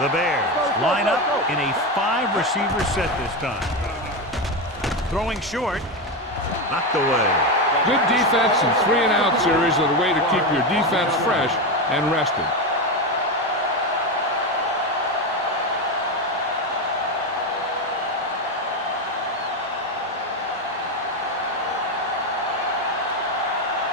The Bears line up in a 5-receiver set this time. Throwing short. Knocked away. Good defense and 3-and-out series are the way to keep your defense fresh and rested.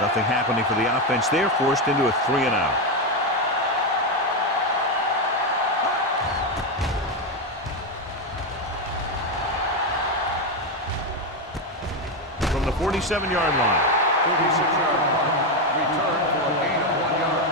Nothing happening for the offense there, forced into a 3-and-out. From the 47-yard line. 36-yard line. Return for a gain of 1 yard.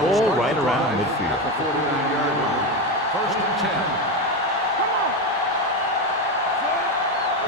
Ball right around midfield. At the 49-yard line. 1st and 10.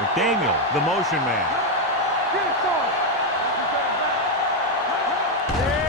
McDaniel, the motion man.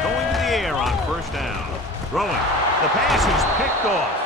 Going to the air on 1st down. Throwing. The pass is picked off.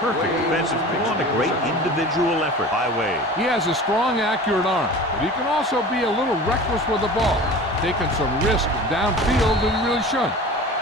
Perfect defensive call and a great individual effort by Wade. He has a strong, accurate arm, but he can also be a little reckless with the ball, taking some risk downfield that he really shouldn't.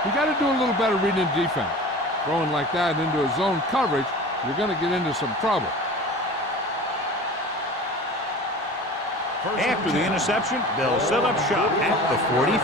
You got to do a little better reading defense. Throwing like that into a zone coverage, you're going to get into some trouble. After the interception, they'll set up shop at the 45.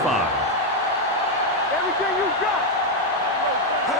Everything you got.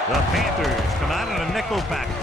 The Panthers come out in a nickel package.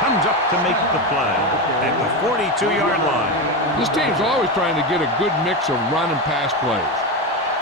Comes up to make the play at the 42-yard line. This team's always trying to get a good mix of run and pass plays.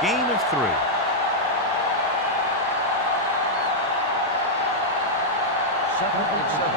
Gain of 3. Second and 7.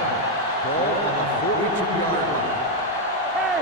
Ball on the 42-yard line. Hey,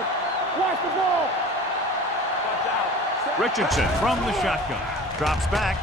watch the ball. Watch out. Richardson from the shotgun. Drops back.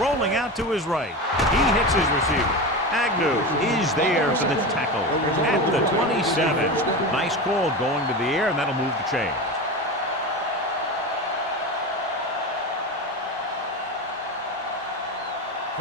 Rolling out to his right. He hits his receiver. Agnew is there for the tackle at the 27. Nice call going to the air, and that'll move the chains.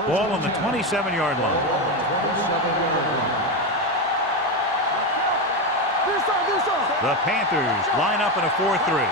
Ball on the 27-yard line. The Panthers line up in a 4-3.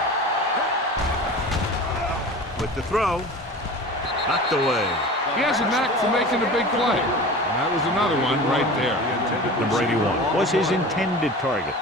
With the throw. Knocked away. He has a knack for making a big play. And that was another one right there. Number 81 was his intended target.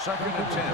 Second and 10.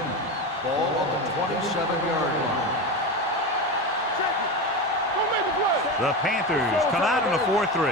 Ball on the 27-yard line. The Panthers come out in a 4-3.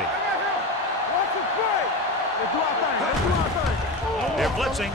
They're blitzing.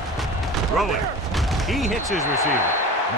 Throwing. He hits his receiver.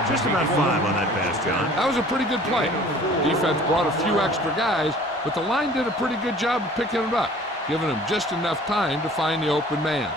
Just about 5 on that pass, John. That was a pretty good play. The defense brought a few extra guys, but the line did a pretty good job of picking it up, giving him just enough time to find the open man.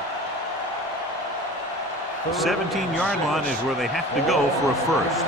The 17-yard line is where they have to go for a first.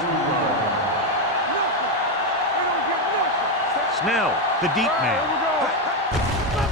Snell, the deep man.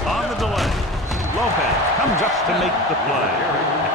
On the delay. Lopez comes up to make the play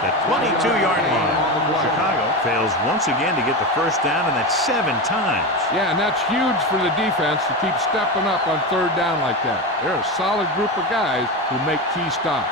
at the 22-yard line. Chicago fails once again to get the first down, and that's 7 times. Yeah, and that's huge for the defense to keep stepping up on third down like that. They're a solid group of guys who make key stops.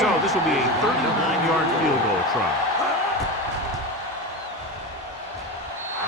So this will be a 39-yard field goal try.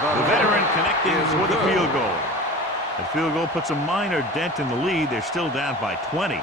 The veteran connecting for the field goal. That field goal puts a minor dent in the lead. They're still down by 20.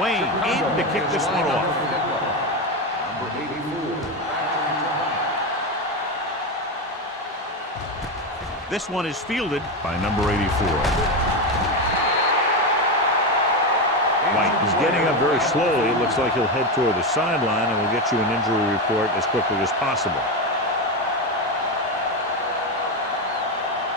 Wayne in to kick this one off. Number 84. This one is fielded by number 84. White is getting up very slowly. It looks like he'll head toward the sideline, and we'll get you an injury report as quickly as possible.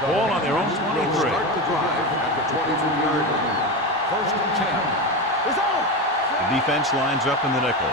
Ball on their own 23. Start the drive at the 22-yard line. First and 10. It's on. The defense lines up in the nickel.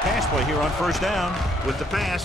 Pass play here on first down with the pass.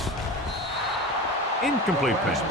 Incomplete pass.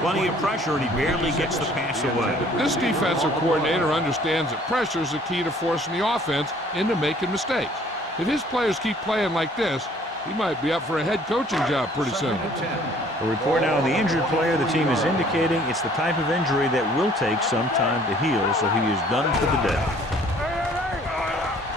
Plenty of pressure, and he barely gets the pass away. This defensive coordinator understands that pressure is the key to forcing the offense into making mistakes. If his players keep playing like this, he might be up for a head coaching job pretty soon. A report now on the injured player. The team is indicating it's the type of injury that will take some time to heal, so he is done for the day.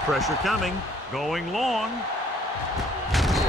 Pressure coming, going long.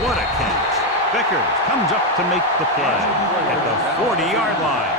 What a catch. Vickers comes up to make the play at the 40-yard line.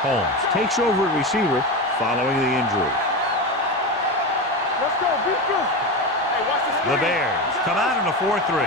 Holmes takes over at receiver following the injury. Let's go. Be good. Hey, watch the screen. The Bears come out in a 4-3.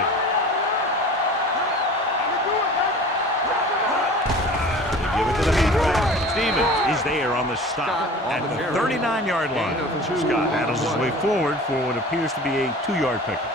They give it to the halfback. Stevens is there on the stop at the 39-yard line. Scott battles his way forward for what appears to be a 2-yard pickup.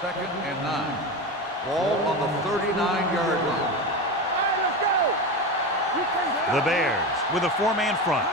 Second and 9. Ball on the 39-yard line. Hey, let's go. You can't The Bears with a 4-man front.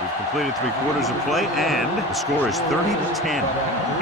We've completed 3 quarters of play, and the score is 30-10.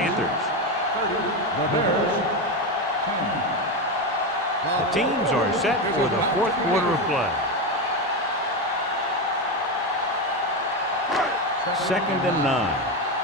Panthers. The teams are set for the 4th quarter of play. Second and 9.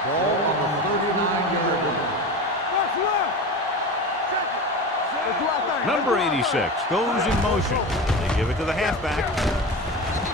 Ball on the 39-yard line. Number 86 goes in motion. They give it to the halfback.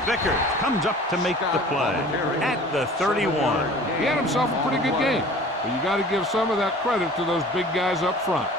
Vickers comes up to make the play at the 31. He had himself a pretty good game, but you got to give some of that credit to those big guys up front.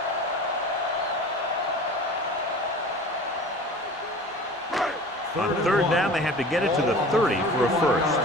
On third down, they have to get it to the 30 for a first.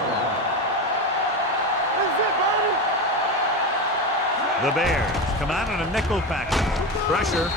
The Bears come out in a nickel package. Pressure.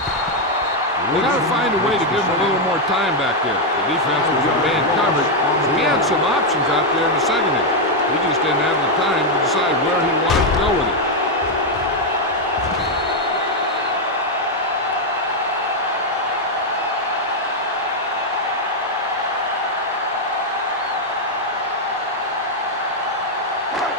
They got to find a way to give him a little more time back there. The defense was in man coverage, so he had some options out there in the secondary. He just didn't have the time to decide where he wanted to go with it.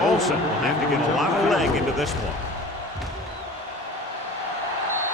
Olsen will have to get a lot of leg into this one.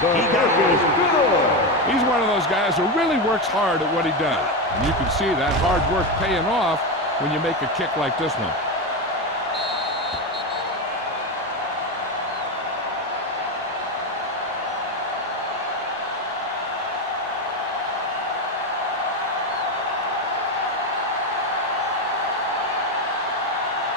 He got it. He's one of those guys who really works hard at what he does. And you can see that hard work paying off when you make a kick like this one.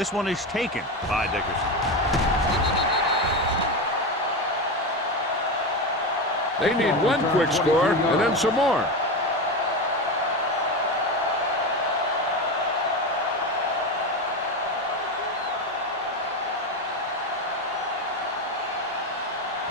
This one is taken by Dickerson. They need one quick score and then some more.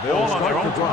Ball on their own 23.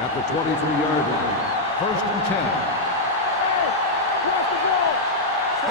At the 23-yard line. 1st and 10.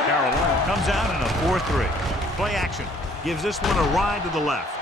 Carolina comes out in a 4-3. Play action. Gives this one a ride to the left.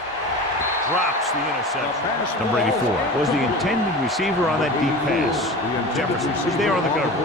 Drops the interception. Number 84 was the intended receiver on that deep pass. Jefferson is there on the coverage.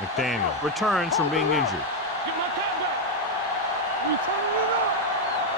McDaniel returns from being injured. Get my cat back. You turning it up.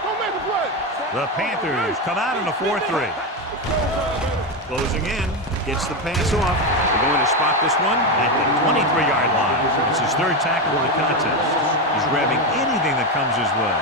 Don't make a play. The Panthers come out in a 4-3. Closing in. Gets the pass off. They're going to spot this one at the 23-yard line. It's his third tackle of the contest. He's grabbing anything that comes his way.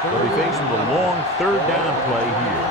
They'll be faced with a long third down play here.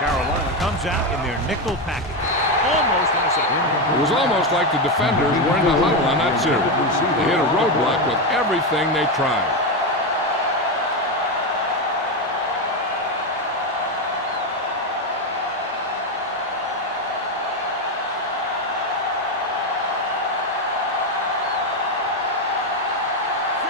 Carolina comes out in their nickel package. Almost intercepted. It was almost like the defenders were in the huddle on that series. They hit a roadblock with everything they tried.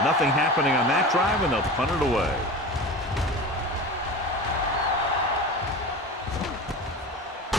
Nothing happening on that drive, and they'll punt it away.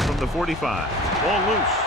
From the 45, ball loose.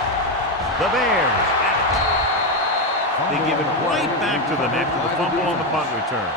The Bears have it. They give it right back to the net for the fumble on the punt return.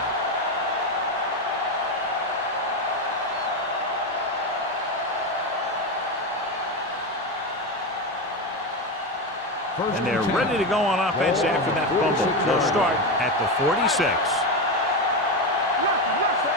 And they're ready to go on offense after that fumble. They'll start at the 46.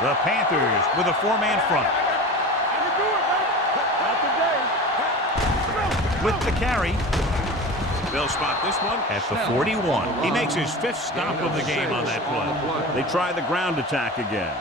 The Panthers with a four-man front. With the carry. They'll spot this one at the 41. He makes his fifth stop of the game on that play. They try the ground attack again.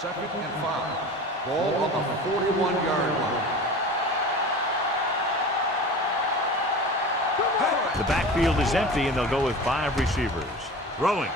Second and 5. Ball on the 41-yard line. The backfield is empty, and they'll go with 5 receivers. Throwing.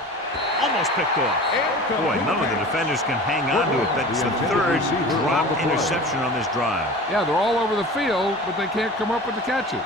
Almost picked off. Boy, none of the defenders can hang on to it. That's the third dropped interception on this drive. Yeah, they're all over the field, but they can't come up with the catches.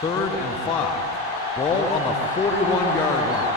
Third and 5. Ball on the 41-yard line.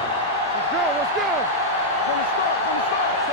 Let's go.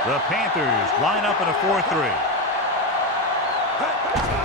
The Panthers line up in a 4-3.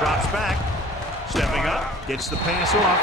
Drops back. Stepping up. Gets the pass off.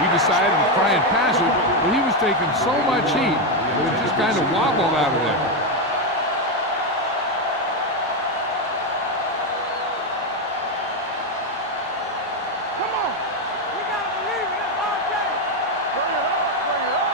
He decided to try and pass it, but he was taking so much heat that it just kind of wobbled out of there. Come on. You got to believe in this hard game. Bring it up.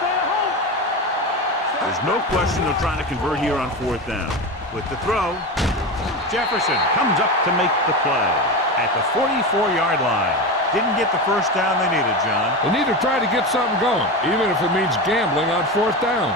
Stay at home. There's no question they're trying to convert here on 4th down. With the throw, Jefferson comes up to make the play at the 44-yard line. Didn't get the first down they needed, John. They need to try to get something going, even if it means gambling on 4th down.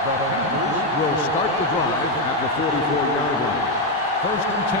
The Panthers will start the drive at the 44-yard line. 1st and 10.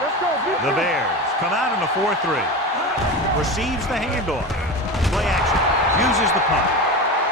Let's go. The Bears come out in a 4-3. Receives the handoff. Play action. Uses the punt.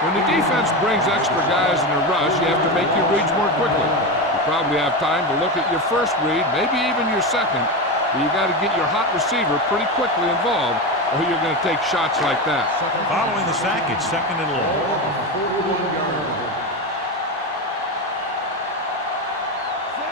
When the defense brings extra guys in a rush, you have to make your reads more quickly. You probably have time to look at your first read, maybe even your second, but you got to get your hot receiver pretty quickly involved, or you're going to take shots like that. Following the sack, it's 2nd and long.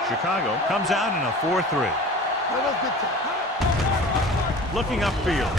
Chicago comes out in a 4-3. Looking upfield.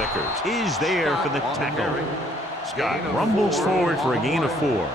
Vickers is there for the tackle. Scott rumbles forward for a gain of 4.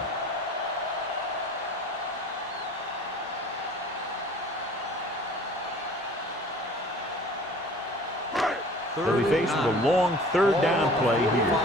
They'll be faced with a long 3rd down play here.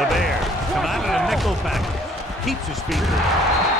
The Bears come out in a nickel package. Keeps his feet.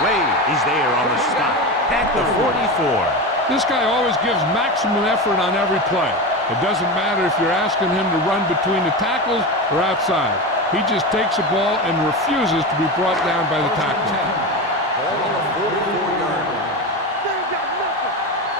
Wade is there on the stop at the 44. This guy always gives maximum effort on every play. It doesn't matter if you're asking him to run between the tackles or outside. He just takes the ball and refuses to be brought down by the tackle. Ball on the 44-yard line. They ain't got nothing.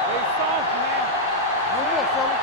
They soft, man. No more, fella.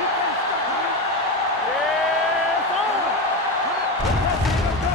You can't stop me. Yeah, it's on.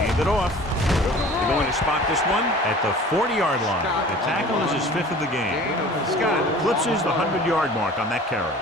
Hand it off. They're going to spot this one at the 40-yard line. The tackle is his 5th of the game. Scott eclipses the 100-yard mark on that carry.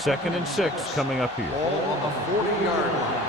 Second and 6 coming up here. Ball on the 40-yard line.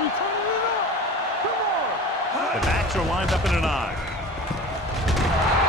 You turning it up. Come on. The backs are lined up in an I.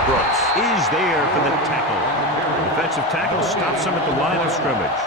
Brooks is there for the tackle. The defensive tackle stops him at the line of scrimmage.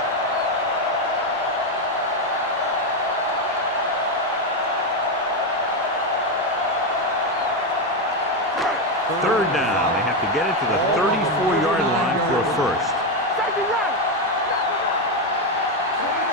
Third down. They have to get it to the 34-yard line for a first. Safety right.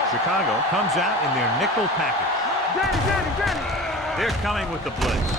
Chicago comes out in their nickel package. Danny. They're coming with the blitz.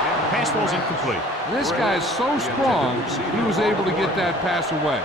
And the pass ball's incomplete. This guy is so strong, he was able to get that pass away.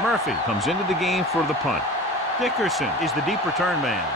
Murphy comes into the game for the punt. Dickerson is the deep return man.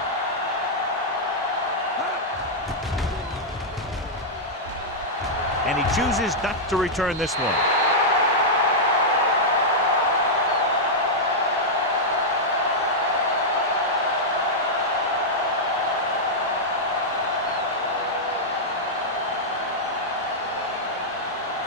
And he chooses not to return this one.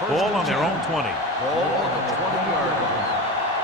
Ball on their own 20. Ball on the 20-yard line.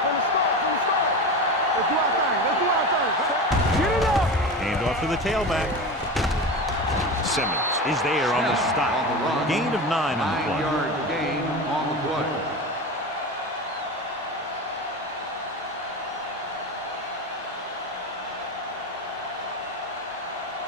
From the start. Let's do our thing. Get it up. Hand off to the tailback. Simmons is there on the stop. Gain of 9 on the play. 9-yard gain on the play.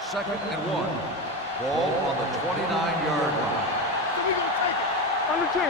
Second and 1. Ball on the 29-yard line. So we gonna take it. Under 10.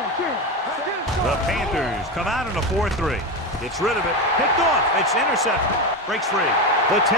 The Panthers come out in a 4-3. Gets rid of it. Picked off. It's intercepted. Breaks free. The 10.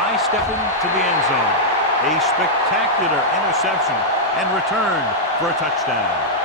High stepping to the end zone. A spectacular interception and returned for a touchdown.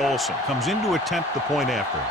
Olsen comes in to attempt the point after.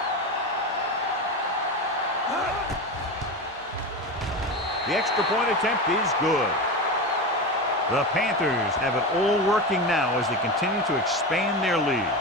The extra point attempt is good. The Panthers have it all working now as they continue to expand their lead.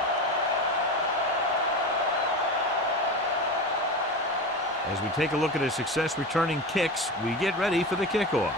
As we take a look at his success returning kicks, we get ready for the kickoff.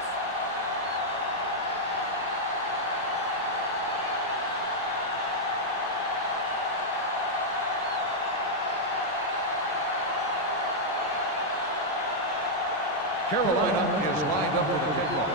Carolina is lined up for the kickoff.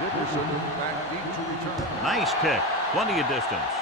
Dickerson back deep to return. Nice kick. Plenty of distance.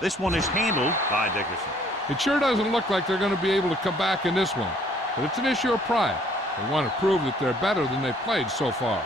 This one is handled by Dickerson. It sure doesn't look like they're going to be able to come back in this one, but it's an issue of pride. They want to prove that they're better than they've played so far.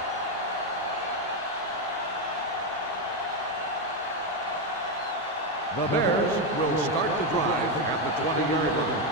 The Bears will start the drive at the 20-yard line.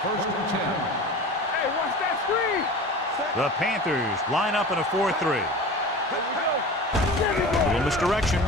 First and 10. Hey, watch that screen. The Panthers line up in a 4-3. A little misdirection.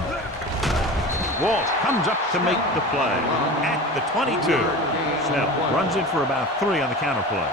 Walsh comes up to make the play at the 22. Snell runs it for about 3 on the counter play.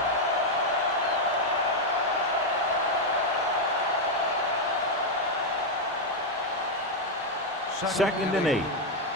Second and 8.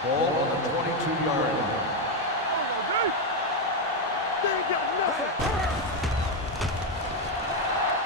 Ball on the 22-yard line. They ain't got nothing.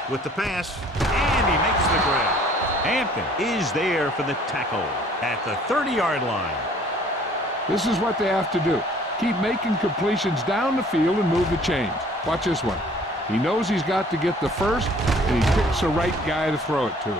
With the pass, and he makes the grab. Hampton is there for the tackle at the 30-yard line. This is what they have to do. Keep making completions down the field and move the chains. Watch this one. He knows he's got to get the first, and he picks the right guy to throw it to.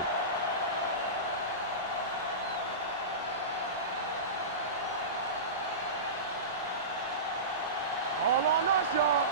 All on us, y'all.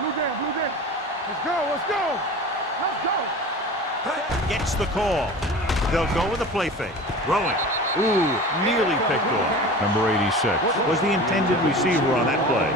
Blue game, blue game. Let's go, let's go. Let's go. Gets the call. They'll go with a play fake. Throwing. Ooh, nearly picked off. Number 86 was the intended receiver on that play.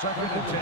Second and 10.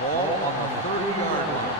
Ball on the 30-yard line.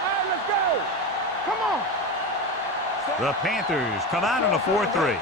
All right, let's go. Come on. The Panthers come out on a 4-3.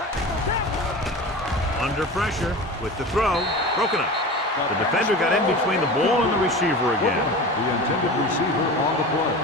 Under pressure with the throw. Broken up. The defender got in between the ball and the receiver again. The intended receiver on the play.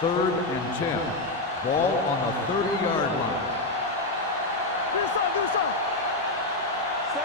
Third and 10. Ball on the 30-yard line. Do something.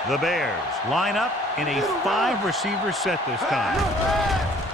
The Bears line up in a 5-receiver set this time.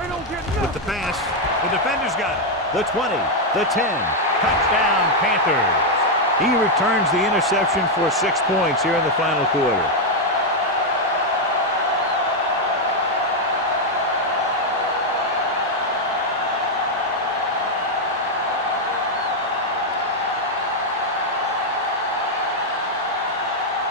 They don't get With the pass, the defender's got it. The 20, the 10, touchdown Panthers. He returns the interception for 6 points here in the final quarter.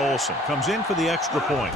Olsen comes in for the extra point.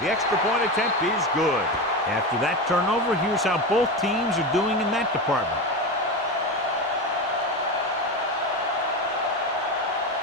The extra point attempt is good. After that turnover, here's how both teams are doing in that department.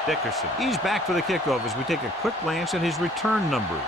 Dickerson, he's back for the kickoff as we take a quick glance at his return numbers.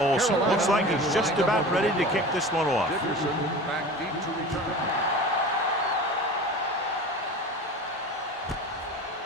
Olsen looks like he's just about ready to kick this one off. Dickerson back deep to return.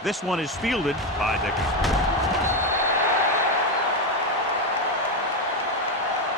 This one is fielded by Dickerson.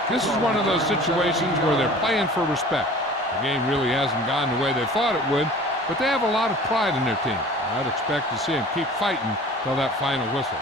This is one of those situations where they're playing for respect. The game really hasn't gone the way they thought it would, but they have a lot of pride in their team. I'd expect to see them keep fighting till that final whistle.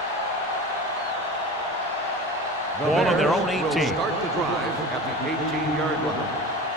Ball on their own 18. Will start the drive at the 18-yard line.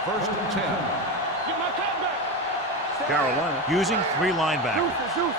First and 10. Get my top back. Carolina using 3 linebackers. Deuces.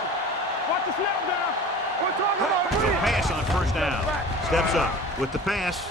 Watch the snap down. We're talking about The pass on first down. Steps up with the pass,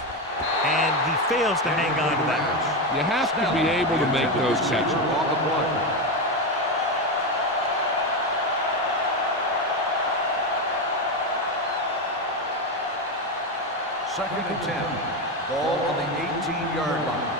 and he fails to hang on to that one. You have to be able to make those catches. On the play. Second and 10. Ball on the 18-yard line.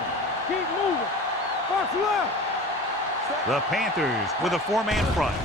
Keep moving. Watch left. The Panthers with a 4-man front.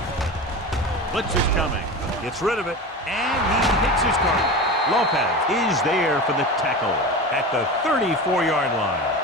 Blitz is coming. Gets rid of it, and he hits his target. Lopez is there for the tackle at the 34-yard line.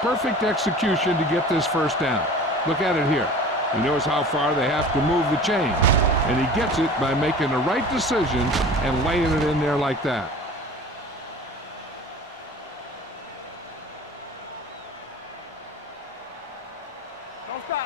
Perfect execution to get this first down. Look at it here. He knows how far they have to move the chains, and he gets it by making the right decision and laying it in there like that.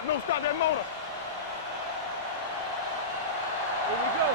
Don't stop that motor. Here we go.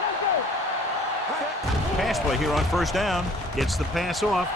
Let's go. Pass play here on first down. Gets the pass off.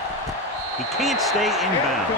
He can't stay inbound.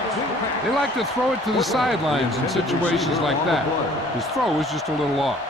They like to throw it to the sidelines in situations like that. His throw is just a little off.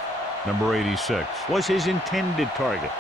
Number 86 was his intended target.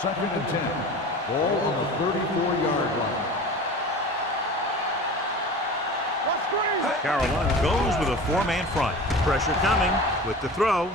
Second and 10. Ball on the 34-yard line. Carolina goes with a 4-man front. Pressure coming with the throw.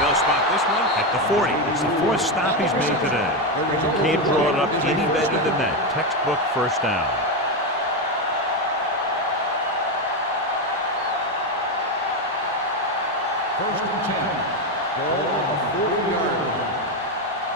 They'll spot this one at the 40. It's the fourth stop he's made today. Can't draw it up any better than that. Textbook first down. First and 10. Ball on the 40-yard line.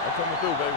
That's coming through, baby.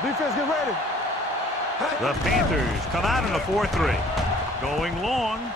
Defense, get ready. The Panthers come out in a 4-3. Going long.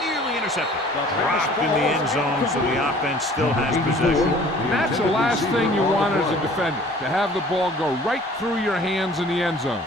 Nearly intercepted. Dropped in the end zone, so the offense still has possession. That's the last thing you want as a defender, to have the ball go right through your hands in the end zone.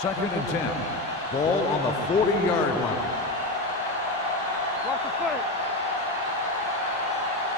Second and 10. Ball on the 40-yard line. Watch the play.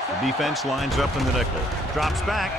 The defense lines up in the nickel. Drops back.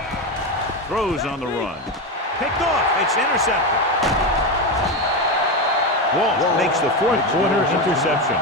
Throws on the run. Picked off. It's intercepted. Walsh makes the fourth quarter interception.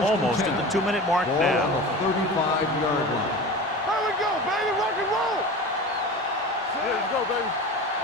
Almost at the 2-minute mark Ball now. on the 35-yard line. Here we go, baby. Rock and roll. Here we go, baby.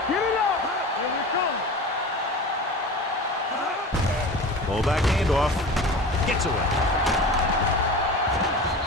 Get it up. Here we come. Fullback handoff. Gets away.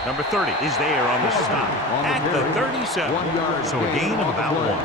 Number 30 is there on the stop at the 37. So a gain of about 1.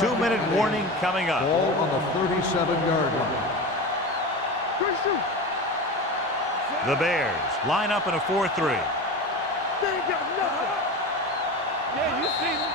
2-minute warning coming up. Ball on the 37-yard line. The Bears line up in a 4-3. They ain't got nothing. Yeah, you see me.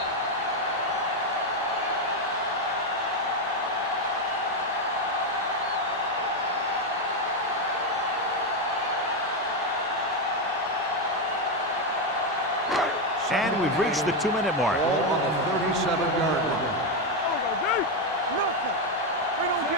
And we've reached the 2-minute mark. Ball on the 37-yard line.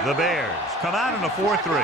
The Bears come out in a 4-3.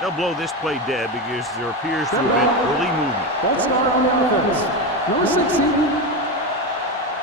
They'll blow this play dead because there appears to have been early movement. False start on the offense. Number 16.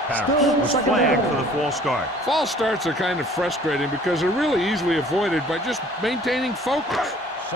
Parrish was flagged for the false start. False starts are kind of frustrating because they're really easily avoided by just maintaining focus.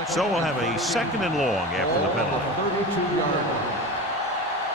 So we'll have a 2nd and long after the penalty. 32-yard line.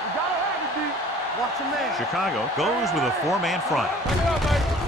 You gotta have it, D. Watch your man. Chicago goes with a 4-man front.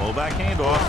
Fullback handoff.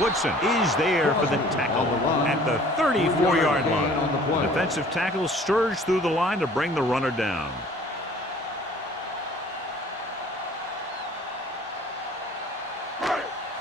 Woodson is there for the tackle at the 34-yard line. Defensive tackles surge through the line to bring the runner down.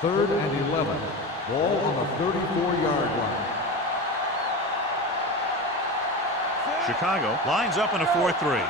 Third and 11. Ball on the 34-yard line. Chicago lines up in a 4-3.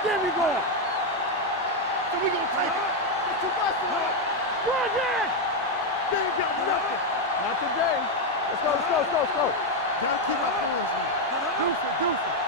There we go. So we gonna take it. It's too much for us. Run again. They ain't got nothing. Not today. Let's go, let's go, let's go, let's go. Gotta keep up Deuce it.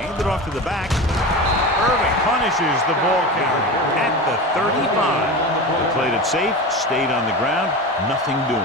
Handed off to the back. Irving punishes the ball carrier at the 35. They played it safe, stayed on the ground, nothing doing.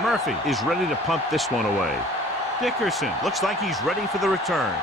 Murphy is ready to punt this one away. Dickerson looks like he's ready for the return.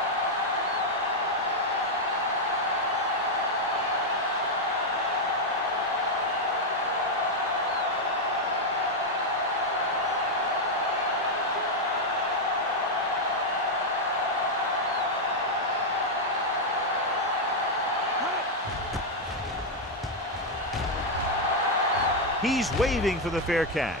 He's waving for the fair catch.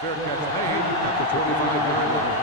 Fair catch made at the 25-yard line.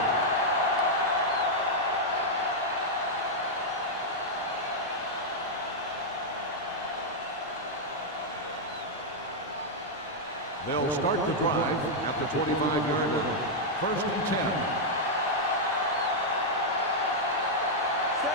They'll start the drive at the 25-yard line. First and 10.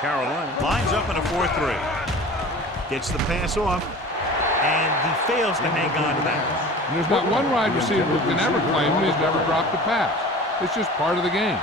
Carolina lines up in a 4-3. Gets the pass off, and he fails to hang on to that. And there's not one wide receiver who can ever claim he's never dropped a pass. It's just part of the game.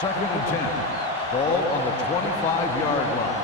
Second and 10. Ball on the 25-yard line.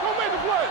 Don't make the play.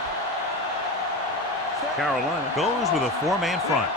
Carolina goes with a 4-man front.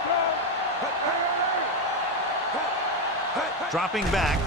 Dropping back.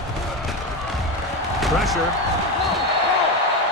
Pressure.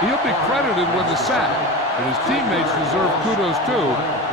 He'll be credited with a sack, but his teammates deserve kudos too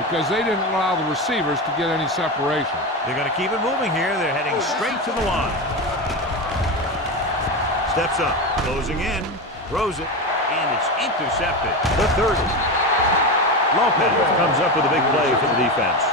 because they didn't allow the receivers to get any separation. They're going to keep it moving here. They're heading straight to the line. Steps up, closing in, throws it, and it's intercepted. The 30. Lopez comes up with a big play for the defense.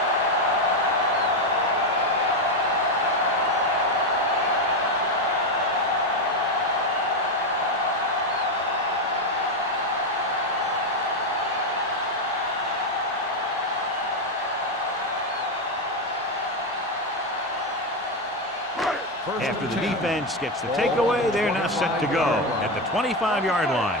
After the defense gets the takeaway, they're now set to go at the 25-yard line.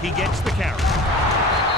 He gets the carry.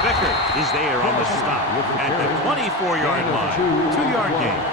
Becker is there on the stop at the 24-yard line. 2-yard gain.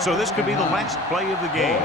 So this could be the last play of the game.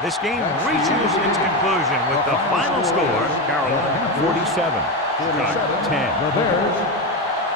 This game reaches its conclusion with the final score, Carolina 47, Chicago 10. The Bears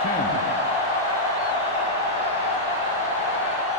10.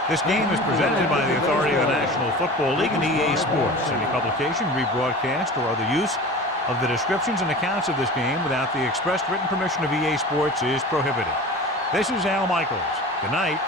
This game is presented by the authority of the National Football League and EA Sports. Any publication, rebroadcast, or other use of the descriptions and accounts of this game without the expressed written permission of EA Sports is prohibited. This is Al Michaels. Good night.